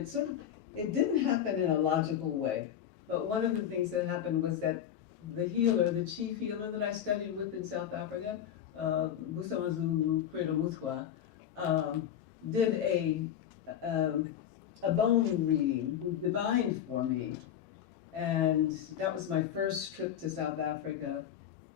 It didn't happen in a logical way, but one of the things that happened was that the healer, the chief healer that I studied with in South Africa, Busamazulu Credo Muthwa, did a bone reading, divined for me. And that was my first trip to South Africa.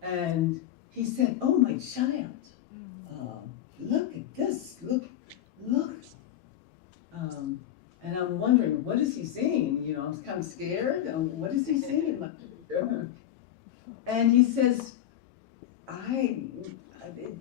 And he said, oh, my child, look at this, look. And I'm wondering, what is he seeing? You know, I'm kind of scared. What is he seeing? And he says,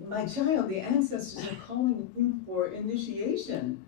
my child, the ancestors are calling you for initiation.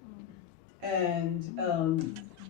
And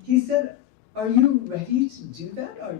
he said, are you ready to do that? Or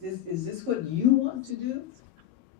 is this what you want to do?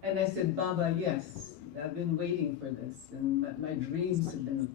And I said, Baba, yes, I've been waiting for this. And my dreams have been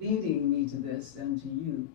leading me to this and to you.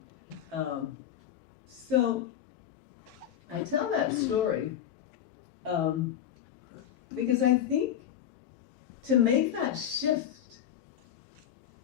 So I tell that story because I think to make that shift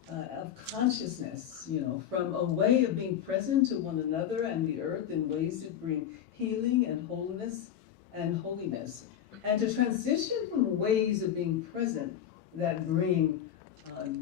of consciousness, you know, from a way of being present to one another and the earth in ways that bring healing and wholeness and holiness, and to transition from ways of being present that bring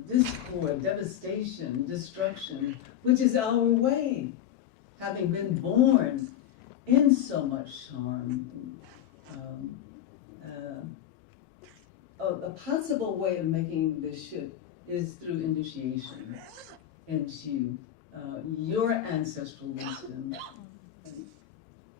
discord, devastation, destruction, which is our way, having been born in so much charm. A possible way of making this shift is through initiation into your ancestral wisdom.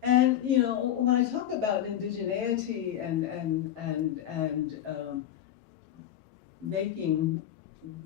And you know, when I talk about indigeneity and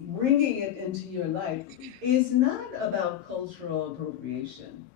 bringing it into your life, is not about cultural appropriation.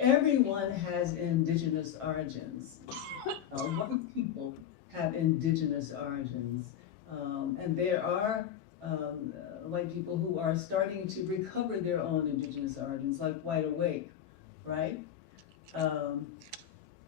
Everyone has indigenous origins. White people have indigenous origins, and there are white people who are starting to recover their own indigenous origins, like White Awake, right?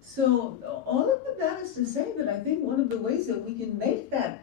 So all of that is to say that I think one of the ways that we can make that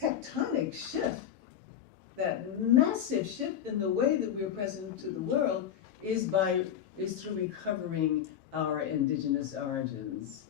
tectonic shift, that massive shift in the way that we're present to the world, is through recovering our indigenous origins,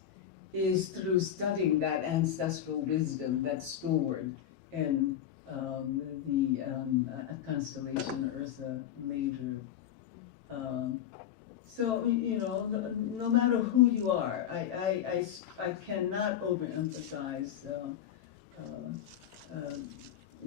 is through studying that ancestral wisdom that's stored in the constellation Ursa Major. So, you know, no matter who you are, I cannot overemphasize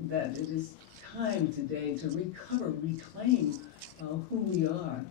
that it is time today to recover, reclaim who we are,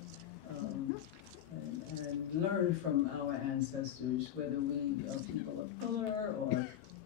and learn from our ancestors, whether we are people of color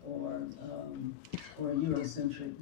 or Eurocentric.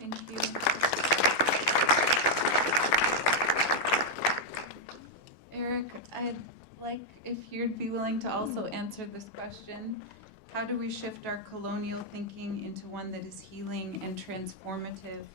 Thank you. Erik, I'd like if you'd be willing to also answer this question. How do we shift our colonial thinking into one that is healing and transformative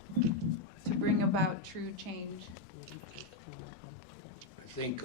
to bring about true change? I think,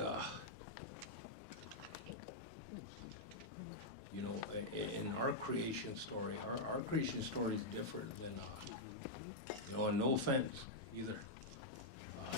you know, in our creation story, our creation story is different than, you know, and no offense either.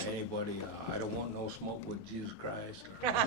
Anybody, I don't want no smoke with Jesus Christ or man,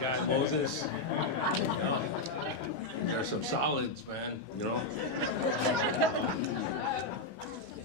God, Moses. You know, there's some solids, man, you know.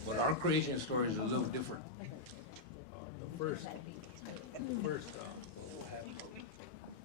But our creation story is a little different. The first,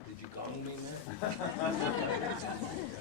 did you call me, man?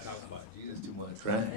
Talk about Jesus too much, right?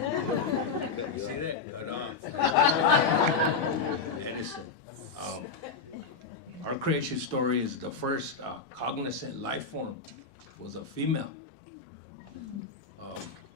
You see that? Cut off. Innocent. Our creation story is the first cognizant life form was a female,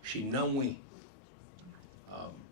Shinanwi,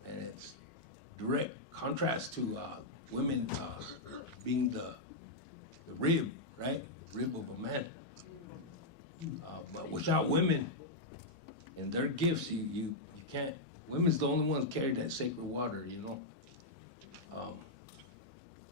and it's direct contrast to women being the rib, right? The rib of a man. But without women and their gifts, you can't. Women's the only ones carry that sacred water, you know.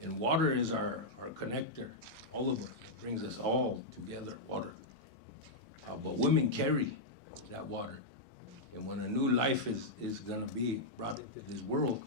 And water is our connector, all of us. It brings us all together, water. But women carry that water. And when a new life is gonna be brought into this world,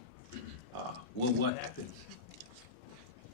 well, what happens,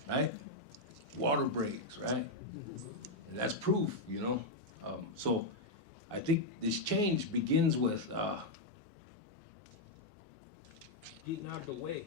right? Water breaks, right? And that's proof, you know? So I think this change begins with getting out of the way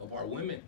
of our women.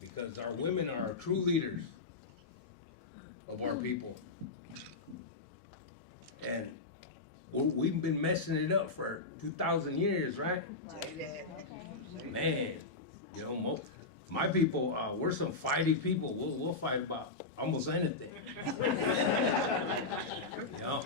Because our women are our true leaders of our people. And we've been messing it up for 2,000 years, right? Man, you know, my people, we're some fighty people. We'll fight about almost anything. You know?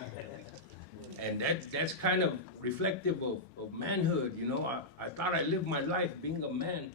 And that's kind of reflective of manhood, you know. I thought I lived my life being a man.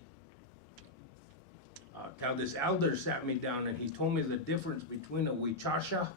Till this elder sat me down and he told me the difference between a wichasha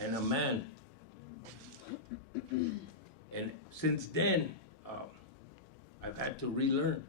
and a man. And since then, I've had to relearn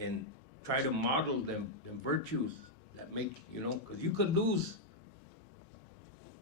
and try to model them virtues that make, you know, because you could lose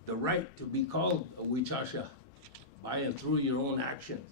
the right to be called a wichasha by and through your own actions.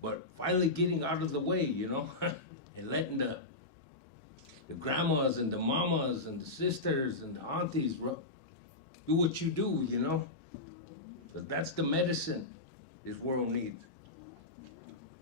But finally getting out of the way, you know, and letting the grandmas and the mamas and the sisters and the aunties do what you do, you know. But that's the medicine this world needs.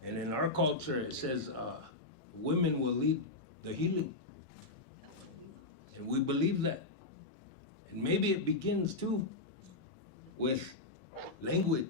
And in our culture, it says women will lead the healing. And we believe that. And maybe it begins too with language.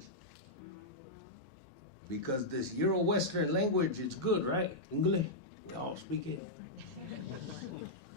Because this Euro-Western language, it's good, right? English, we all speak it.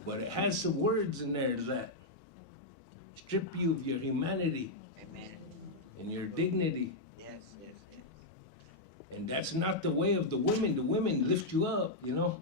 But it has some words in there that strip you of your humanity. Amen. And your dignity. Yes, yes, yes. And that's not the way of the women. The women lift you up, you know.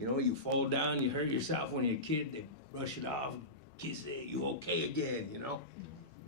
You know, you fall down, you hurt yourself when you're a kid, they brush it off, kiss it, you okay again, you know.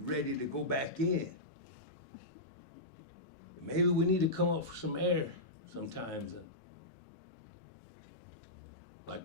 ready to go back in. Maybe we need to come up for some air sometimes. And like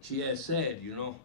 she has said, you know,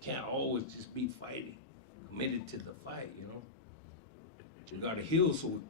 can't always just be fighting, committed to the fight, you know. We gotta heal so we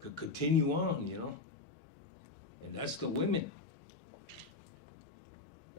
could continue on, you know. And that's the women.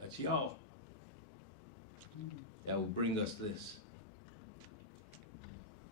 That's y'all. That will bring us this.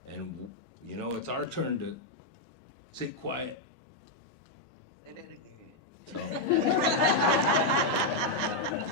And, you know, it's our turn to sit quiet. So,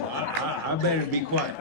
I better be quiet.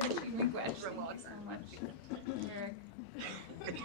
Thank you so much, Erik.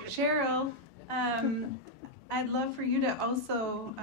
Cheryl, I'd love for you to also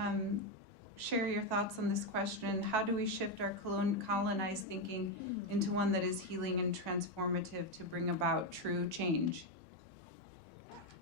share your thoughts on this question. How do we shift our colonized thinking into one that is healing and transformative to bring about true change?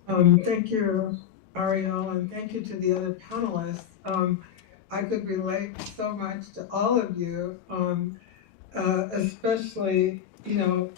Thank you, Ariel, and thank you to the other panelists. I could relate so much to all of you, especially, you know,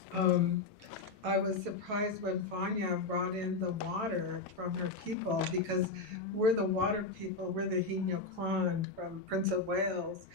I was surprised when Fania brought in the water from her people, because we're the water people, we're the Hino clan from Prince of Wales.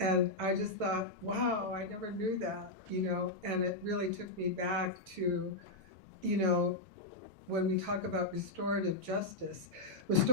And I just thought, wow, I never knew that, you know, and it really took me back to, you know, when we talk about restorative justice is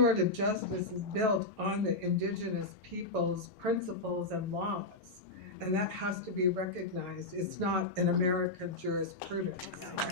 built on the Indigenous people's principles and laws. And that has to be recognized. It's not an American jurisprudence. I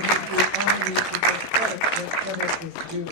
think we all need to respect whatever is due.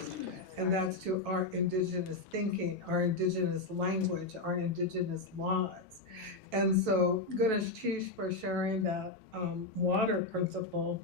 And that's to our Indigenous thinking, our Indigenous language, our Indigenous laws. And so, goodness Chief for sharing that water principle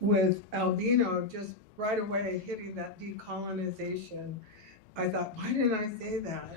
with Albino, just right away hitting that decolonization. I thought, why didn't I say that?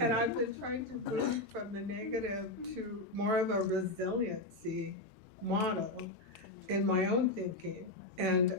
And I've been trying to move from the negative to more of a resiliency model in my own thinking. And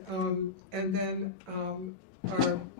then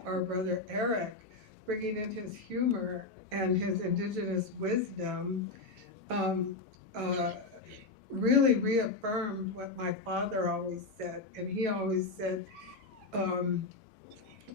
our brother Erik bringing in his humor and his Indigenous wisdom really reaffirmed what my father always said. And he always said,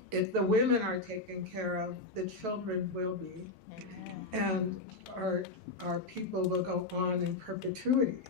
if the women are taken care of, the children will be. And our people will go on in perpetuity.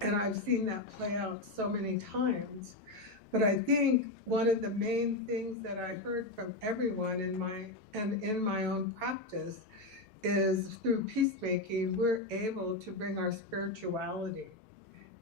And I've seen that play out so many times. But I think one of the main things that I heard from everyone in my own practice is through peacemaking, we're able to bring our spirituality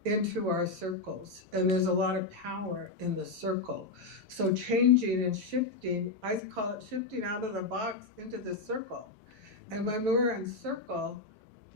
into our circles. And there's a lot of power in the circle. So changing and shifting, I call it shifting out of the box into the circle. And when we're in circle,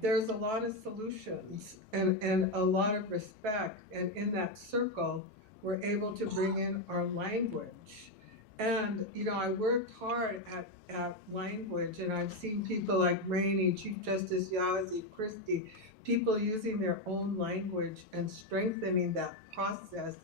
there's a lot of solutions and a lot of respect. And in that circle, we're able to bring in our language. And, you know, I worked hard at language, and I've seen people like Rainey, Chief Justice Yazzie, Christie, people using their own language and strengthening that process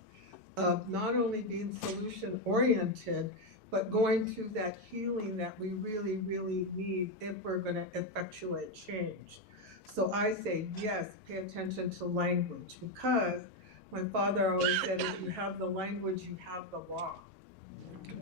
of not only being solution-oriented, but going through that healing that we really, really need if we're going to effectuate change. So I say, yes, pay attention to language, because my father always said, if you have the language, you have the law.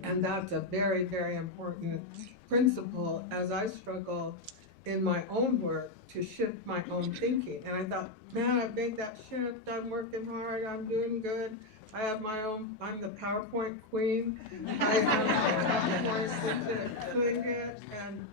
And that's a very, very important principle as I struggle in my own work to shift my own thinking. And I thought, man, I've made that shift. I'm working hard. I'm doing good. I have my own, I'm the PowerPoint queen. I have my PowerPoint doing it. And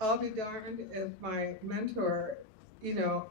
I'll be darned if my mentor, you know,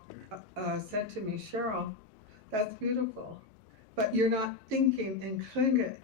said to me, Cheryl, that's beautiful, but you're not thinking in Tlingit.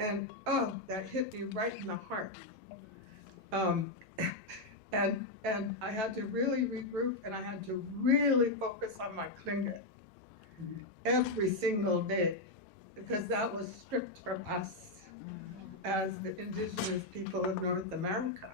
And oh, that hit me right in the heart. And I had to really regroup, and I had to really focus on my Tlingit every single day, because that was stripped from us as the Indigenous people of North America.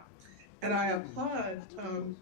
And I applaud,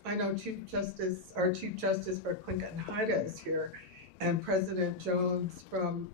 I know our Chief Justice for Tlingit and Haida is here, and President Jones from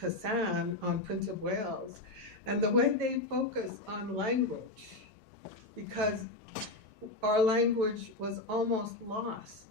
Hassan on Prince of Wales. And the way they focus on language because our language was almost lost.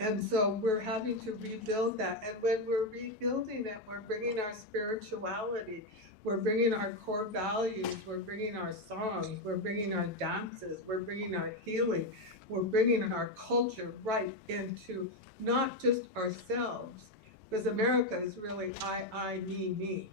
And so we're having to rebuild that. And when we're rebuilding it, we're bringing our spirituality, we're bringing our core values, we're bringing our songs, we're bringing our dances, we're bringing our healing, we're bringing our culture right into not just ourselves, because America is really I, me.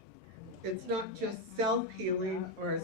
It's not just self-healing or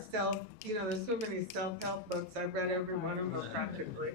there's so many self-help books. I've read every one of them practically.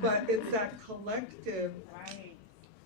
But it's that collective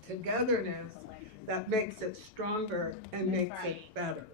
togetherness that makes it stronger and makes it better.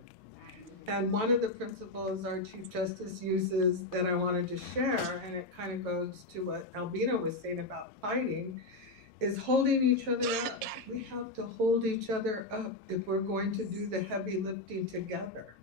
And one of the principles our Chief Justice uses that I wanted to share, and it kind of goes to what Albino was saying about fighting, is holding each other up. We have to hold each other up if we're going to do the heavy lifting together.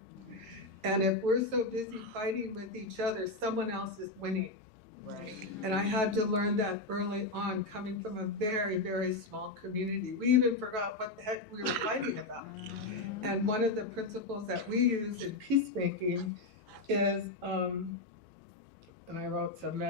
And if we're so busy fighting with each other, someone else is winning. Right. And I had to learn that early on, coming from a very, very small community. We even forgot what the heck we were fighting about. And one of the principles that we use in peacemaking is, and I wrote some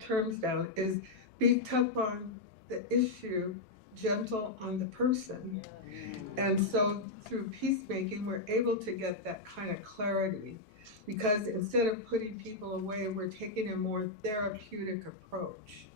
terms down, is be tough on the issue, gentle on the person. And so through peacemaking, we're able to get that kind of clarity, because instead of putting people away, we're taking a more therapeutic approach.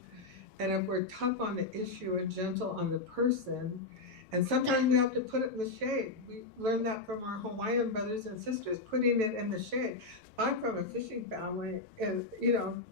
And if we're tough on the issue and gentle on the person, and sometimes we have to put it in the shade. We learned that from our Hawaiian brothers and sisters, putting it in the shade. I'm from a fishing family, and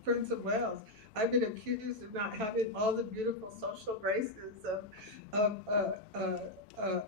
Prince of Wales. I've been accused of not having all the beautiful social graces of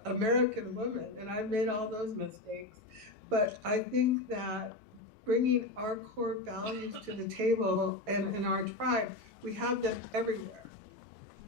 American women, and I've made all those mistakes. But I think that bringing our core values to the table, and in our tribe, we have them everywhere.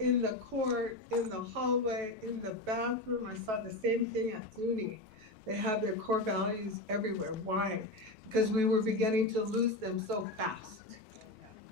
In the court, in the hallway, in the bathroom. I saw the same thing at Zuni. They have their core values everywhere. Why? Because we were beginning to lose them so fast.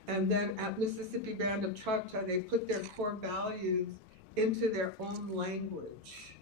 And then at Mississippi Band of Choctaw, they put their core values into their own language.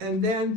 And then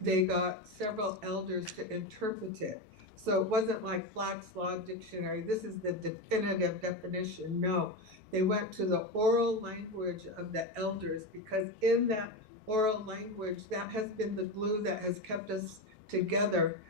they got several elders to interpret it. So it wasn't like Black's Law Dictionary, this is the definitive definition. No, they went to the oral language of the elders, because in that oral language, that has been the glue that has kept us together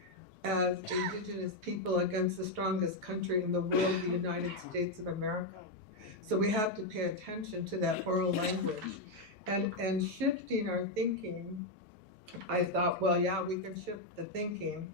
as Indigenous people against the strongest country in the world, the United States of America. So we have to pay attention to that oral language. And shifting our thinking, I thought, well, yeah, we can shift the thinking,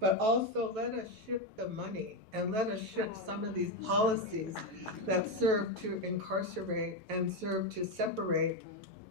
but also let us shift the money, and let us shift some of these policies that serve to incarcerate and serve to separate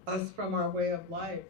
us from our way of life.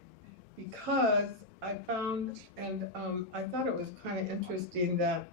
Because I found, and I thought it was kind of interesting that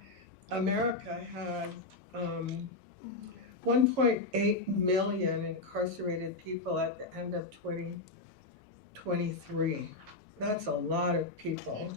America had 1.8 million incarcerated people at the end of 2023. That's a lot of people.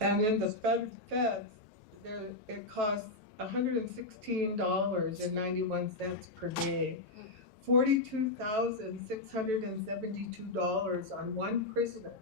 And in the feds, it costs $116.91 per day, $42,672 on one prisoner.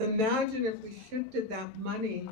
Imagine if we shifted that money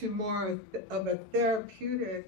to more of a therapeutic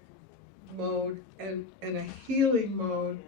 mode and a healing mode,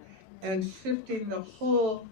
and shifting the whole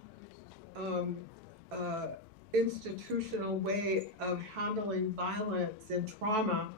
institutional way of handling violence and trauma,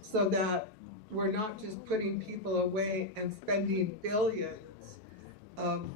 so that we're not just putting people away and spending billions of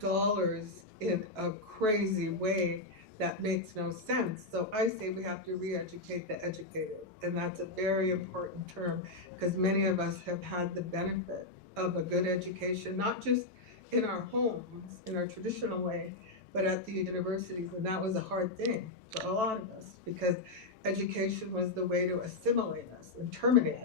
dollars in a crazy way that makes no sense. So I say we have to re-educate the educated, and that's a very important term, because many of us have had the benefit of a good education, not just in our homes, in our traditional way, but at the universities, and that was a hard thing for a lot of us, because education was the way to assimilate us and terminate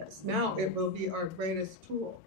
us. Now it will be our greatest tool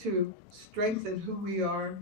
to strengthen who we are,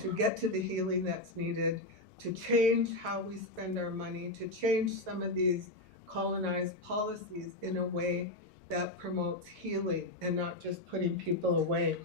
to get to the healing that's needed, to change how we spend our money, to change some of these colonized policies in a way that promotes healing and not just putting people away.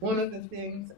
One of the things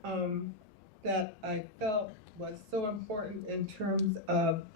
that I felt was so important in terms of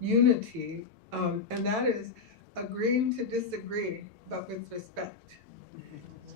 unity, and that is agreeing to disagree, but with respect.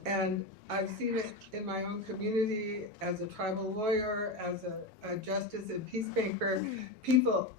And I've seen it in my own community as a tribal lawyer, as a justice and peacemaker. People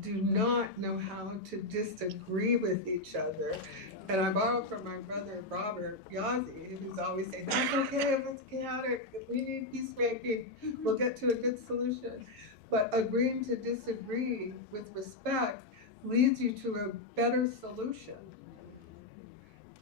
do not know how to disagree with each other. And I borrow from my brother, Robert Yazzie, who's always saying, that's okay if it's chaotic, if we need peacemaking, we'll get to a good solution. But agreeing to disagree with respect leads you to a better solution.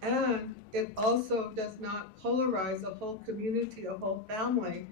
And it also does not polarize a whole community, a whole family,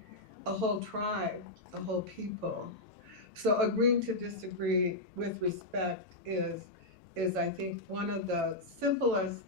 a whole tribe, a whole people. So agreeing to disagree with respect is I think one of the simplest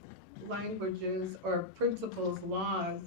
languages or principles, laws,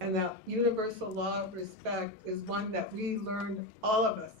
and that universal law of respect is one that we learned, all of us,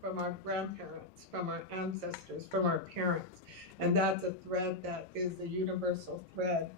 from our grandparents, from our ancestors, from our parents. And that's a thread that is a universal thread.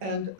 And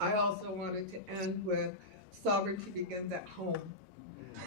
I also wanted to end with sovereignty begins at home,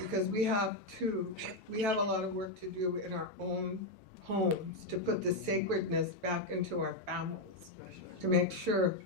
because we have a lot of work to do in our own homes to put the sacredness back into our families, to make sure.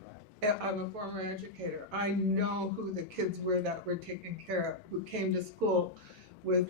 I'm a former educator. I know who the kids were that were taken care of, who came to school with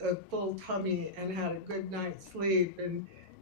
a full tummy and had a good night's sleep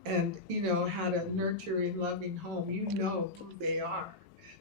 and you know, had a nurturing, loving home. You know who they are.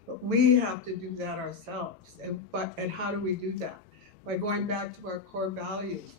But we have to do that ourselves. And how do we do that? By going back to our core values.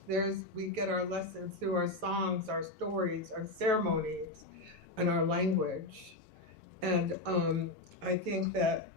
We get our lessons through our songs, our stories, our ceremonies, and our language. And I think that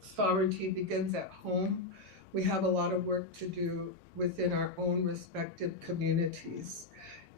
sovereignty begins at home. We have a lot of work to do within our own respective communities.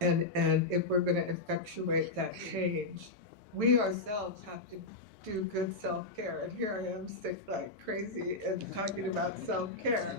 And if we're going to effectuate that change, we ourselves have to do good self-care. And here I am sick like crazy and talking about self-care.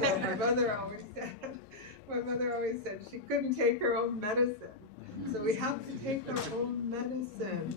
So my mother always said she couldn't take her own medicine. So we have to take our own medicine.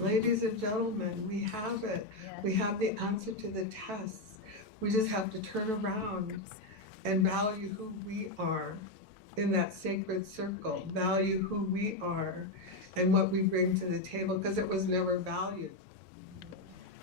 Ladies and gentlemen, we have it. We have the answer to the tests. We just have to turn around and value who we are in that sacred circle, value who we are and what we bring to the table, because it was never valued.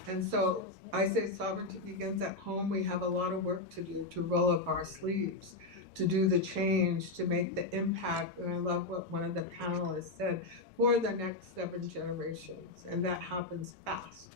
And so I say sovereignty begins at home. We have a lot of work to do to roll up our sleeves, to do the change, to make the impact. And I love what one of the panelists said, for the next 7 generations. And that happens fast.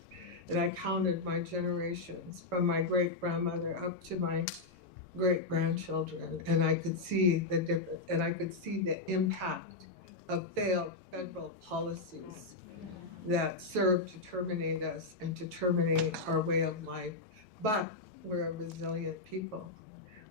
And I counted my generations from my great-grandmother up to my great-grandchildren. And I could see the difference, and I could see the impact of failed federal policies that serve to terminate us and to terminate our way of life. But we're a resilient people.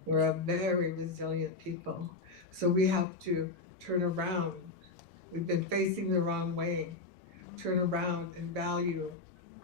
We're a very resilient people. So we have to turn around. We've been facing the wrong way. Turn around and value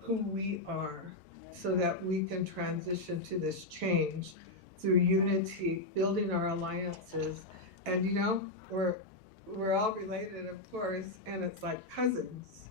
who we are so that we can transition to this change through unity, building our alliances. And you know, we're all related, of course, and it's like cousins.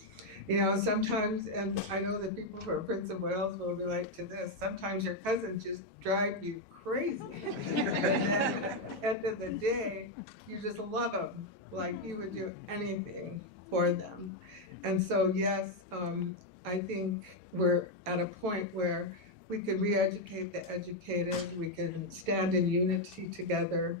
You know, sometimes, and I know that people who are Prince of Wales will relate to this, sometimes your cousins just drive you crazy. And then at the end of the day, you just love them, like you would do anything for them. And so, yes, I think we're at a point where we can re-educate the educated, we can stand in unity together,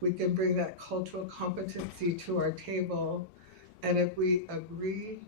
we can bring that cultural competency to our table. And if we agree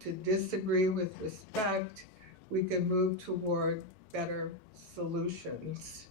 to disagree with respect, we can move toward better solutions.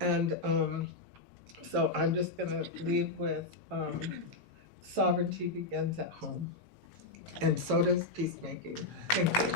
And so I'm just gonna leave with sovereignty begins at home. And so does peacemaking. Thank you.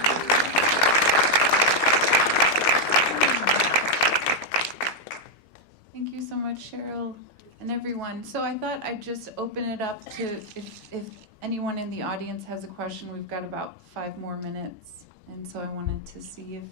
Thank you so much, Cheryl, and everyone. So I thought I'd just open it up to if anyone in the audience has a question. We've got about 5 more minutes, and so I wanted to see if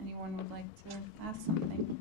anyone would like to ask something.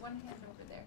One hand over there.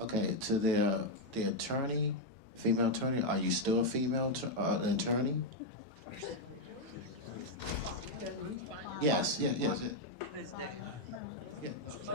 Okay, to the attorney, female attorney, are you still a female attorney? Yes, yes. Yeah.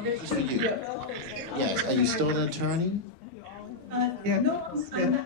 It's for you. Yes. Are you still an attorney? Yeah. No, I'm not.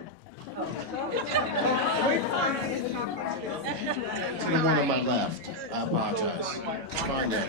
To the one on my left. I apologize. Fania.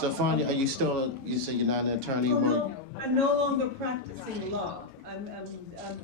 So Fania, are you still? You say you're not an attorney? Oh, no, I'm no longer practicing law. I'm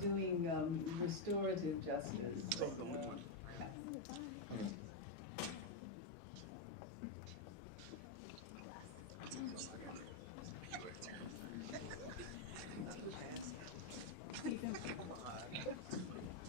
doing restorative justice.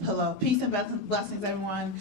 Hello, peace and blessings, everyone.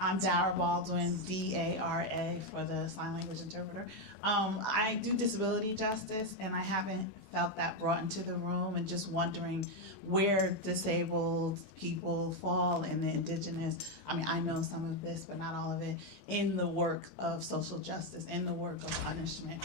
I'm Dara Baldwin, D-A-R-A for the sign language interpreter. I do disability justice, and I haven't felt that brought into the room, and just wondering where disabled people fall in the Indigenous, I mean, I know some of this, but not all of it, in the work of social justice, in the work of punishment.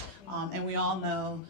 And we all know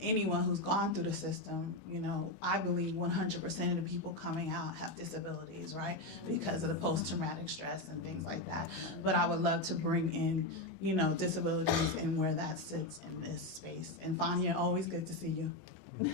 anyone who's gone through the system, you know, I believe 100% of the people coming out have disabilities, right? Because of the post-traumatic stress and things like that. But I would love to bring in, you know, disabilities and where that sits in this space. And Fania, always good to see you. Would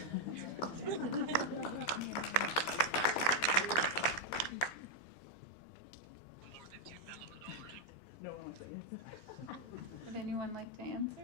anyone like to answer?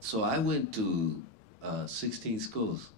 So I went to 16 schools,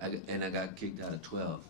and I got kicked out of 12.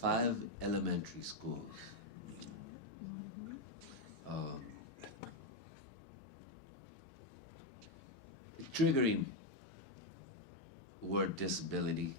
5 elementary schools. Triggering word disability.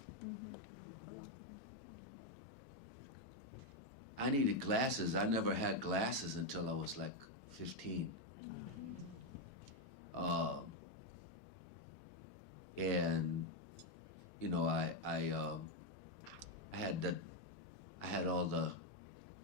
I needed glasses. I never had glasses until I was like 15. And you know, I had all the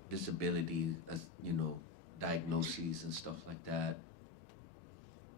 disability, you know, diagnoses and stuff like that.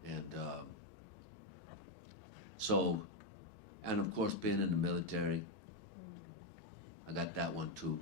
And and of course, being in the military, I got that one too.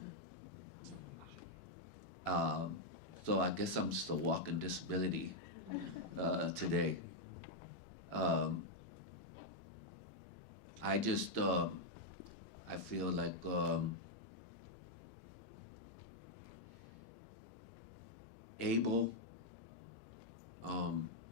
So I guess I'm just a walking disability today. I just, I feel like able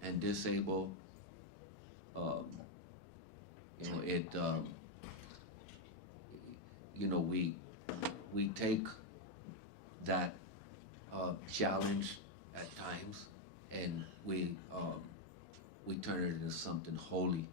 and disabled, you know, it, you know, we take that challenge at times, and we turn it into something holy,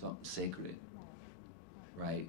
something sacred, right?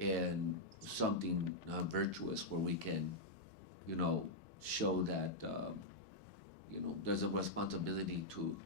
And something virtuous, where we can, you know, show that, you know, there's a responsibility to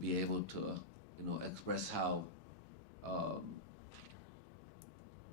be able to, you know, express how,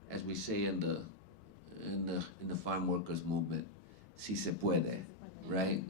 as we say in the farm workers movement, si se puede, right?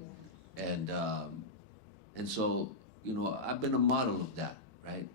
And so, you know, I've been a model of that, right?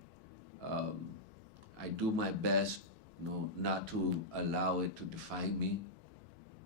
I do my best, you know, not to allow it to define me,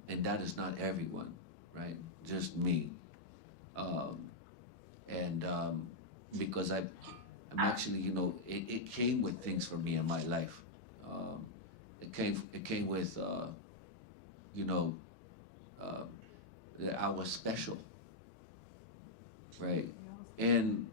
and that is not everyone, right? Just me. Because I'm actually, you know, it came with things for me in my life. It came with, you know, that I was special, right? And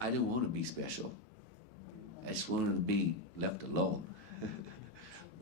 I didn't want to be special. I just wanted to be left alone.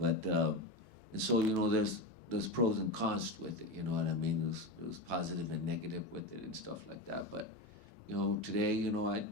But and so, you know, there's pros and cons with it. You know what I mean? There's positive and negative with it and stuff like that. But you know, today, you know, I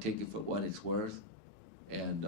take it for what it's worth, and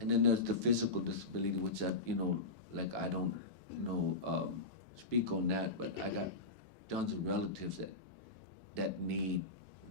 then there's the physical disability, which I, you know, like I don't, you know, speak on that, but I got tons of relatives that need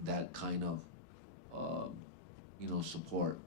that kind of, you know, support.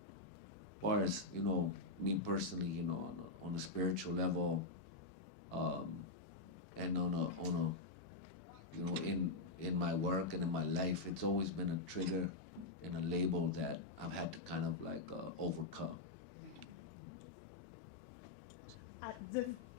As far as, you know, me personally, you know, on a spiritual level, and on a, you know, in my work and in my life, it's always been a trigger and a label that I've had to kind of like overcome.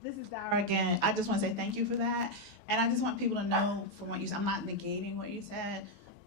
This is Dara again. I just want to say thank you for that. And I just want people to know from what you said, I'm not negating what you said.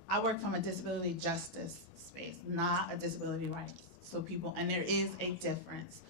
I work from a disability justice space, not a disability rights. So people, and there is a difference.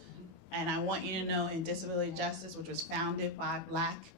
And I want you to know in disability justice, which was founded by Black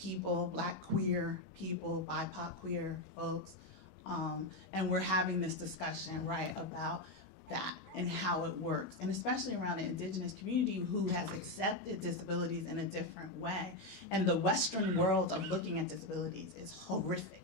people, Black queer people, BIPOC queer folks, and we're having this discussion, right, about that and how it works, and especially around the Indigenous community who has accepted disabilities in a different way. And the Western world of looking at disabilities is horrific.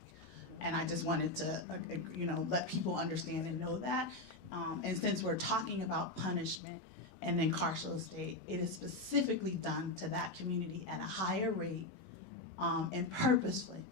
And I just wanted to, let people understand and know that. And since we're talking about punishment and the carceral state, it is specifically done to that community at a higher rate and purposefully.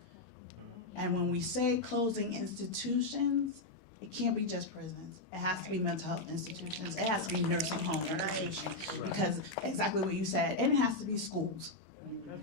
And when we say closing institutions, it can't be just prisons. It has to be mental health institutions. It has to be nursing home institutions. Because exactly what you said, and it has to be schools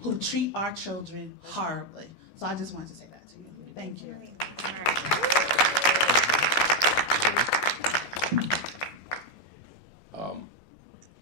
who treat our children horribly. So I just wanted to say that to you. Thank you.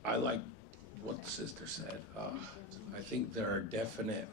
I like what the sister said. I think there are definite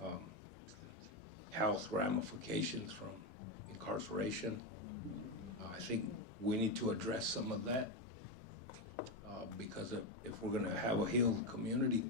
health ramifications from incarceration. I think we need to address some of that because if we're gonna have a healed community,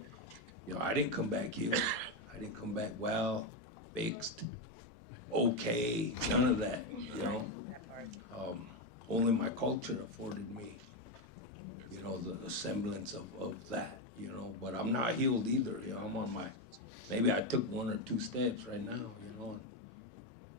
I didn't come back healed. I didn't come back well, fixed, okay, none of that, Only my culture afforded me, the semblance of that, but I'm not healed either, I'm on my, maybe I took 1 or 2 steps right now,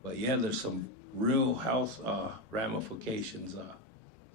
but yeah, there's some real health ramifications,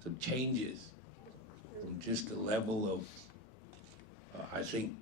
some changes from just the level of, I think,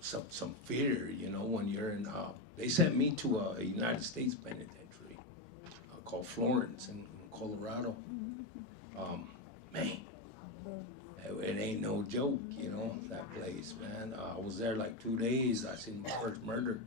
some fear, when you're in, they sent me to a United States penitentiary called Florence in Colorado. Man, it ain't no joke, that place, man. I was there like 2 days. I seen my first murder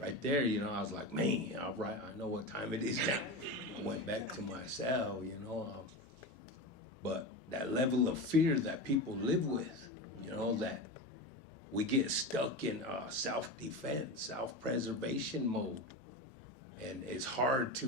right there, I was like, man, all right, I know what time it is now. I went back to my cell, but that level of fear that people live with, that we get stuck in self-defense, self-preservation mode. And it's hard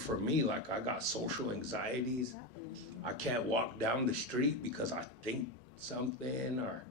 for me, like I got social anxieties. I can't walk down the street because I think something, or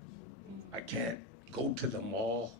I can't go to the mall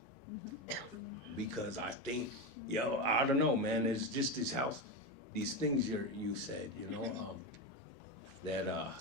because I think, I don't know, man, it's just these things you said, that, I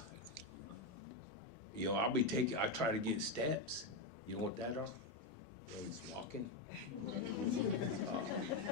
try to get steps. You know what that are? It's walking.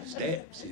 Steps,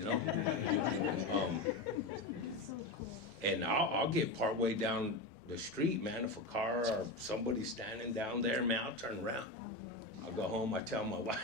and I'll get partway down the street, man. If a car or somebody's standing down there, man, I'll turn around. I'll go home. I tell my wife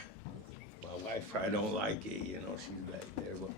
I don't like it, she's back there. But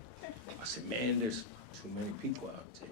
I said, man, there's too many people out there.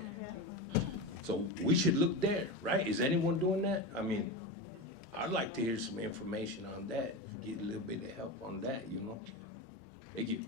So we should look there, right? Is anyone doing that? I mean, I'd like to hear some information on that. Get a little bit of help on that, Thank you.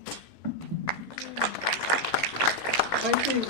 I think,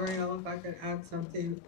Ariel, if I could add something,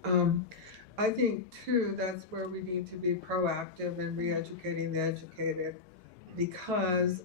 I think too, that's where we need to be proactive in re-educating the educated, because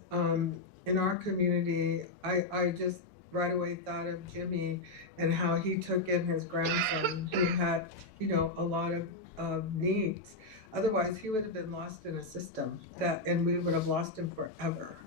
in our community, I just right away thought of Jimmy and how he took in his grandson who had, a lot of needs. Otherwise, he would have been lost in a system and we would have lost him forever.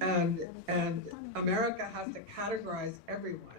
And America has to categorize everyone.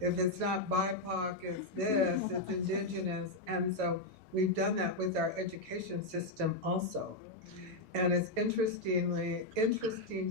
If it's not BIPOC, it's this, it's Indigenous. And so we've done that with our education system also. And it's interesting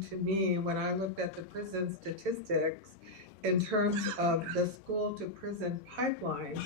to me when I looked at the prison statistics in terms of the school to prison pipeline.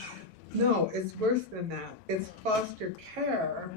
No, it's worse than that. It's foster care.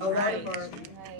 A lot of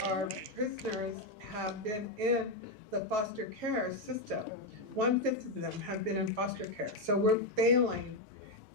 our prisoners have been in the foster care system. 1/5 of them have been in foster care. So we're failing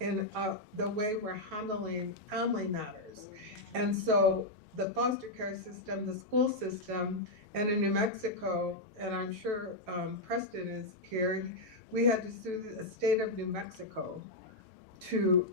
in the way we're handling family matters. And so the foster care system, the school system, and in New Mexico, and I'm sure Preston is here, we had to sue the state of New Mexico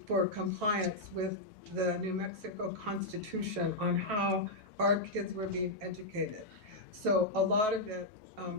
for compliance with the New Mexico Constitution on how our kids were being educated. So a lot of it,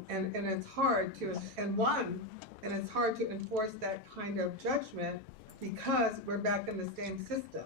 and it's hard to, and it's hard to enforce that kind of judgment because we're back in the same system.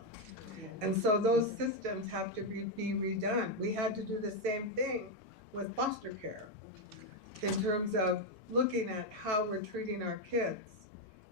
And so those systems have to be redone. We had to do the same thing with foster care in terms of looking at how we're treating our kids.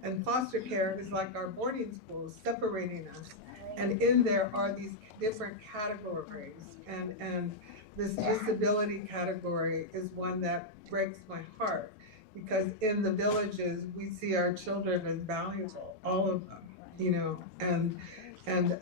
And foster care is like our boarding schools, separating us. And in there are these different categories. And this disability category is one that breaks my heart, because in the villages, we see our children as valuable, all of them, you know, and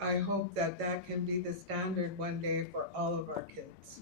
I hope that that can be the standard one day for all of our kids.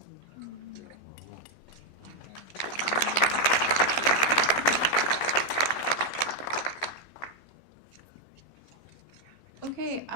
Okay,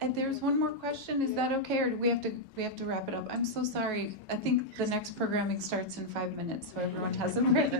and there's one more question. Is that okay, or do we have to wrap it up? I'm so sorry. I think the next programming starts in 5 minutes, so everyone has them ready.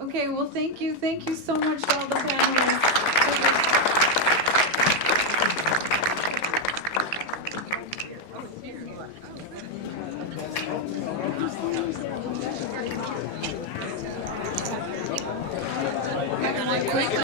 Okay, well, thank you so much to all the panelists.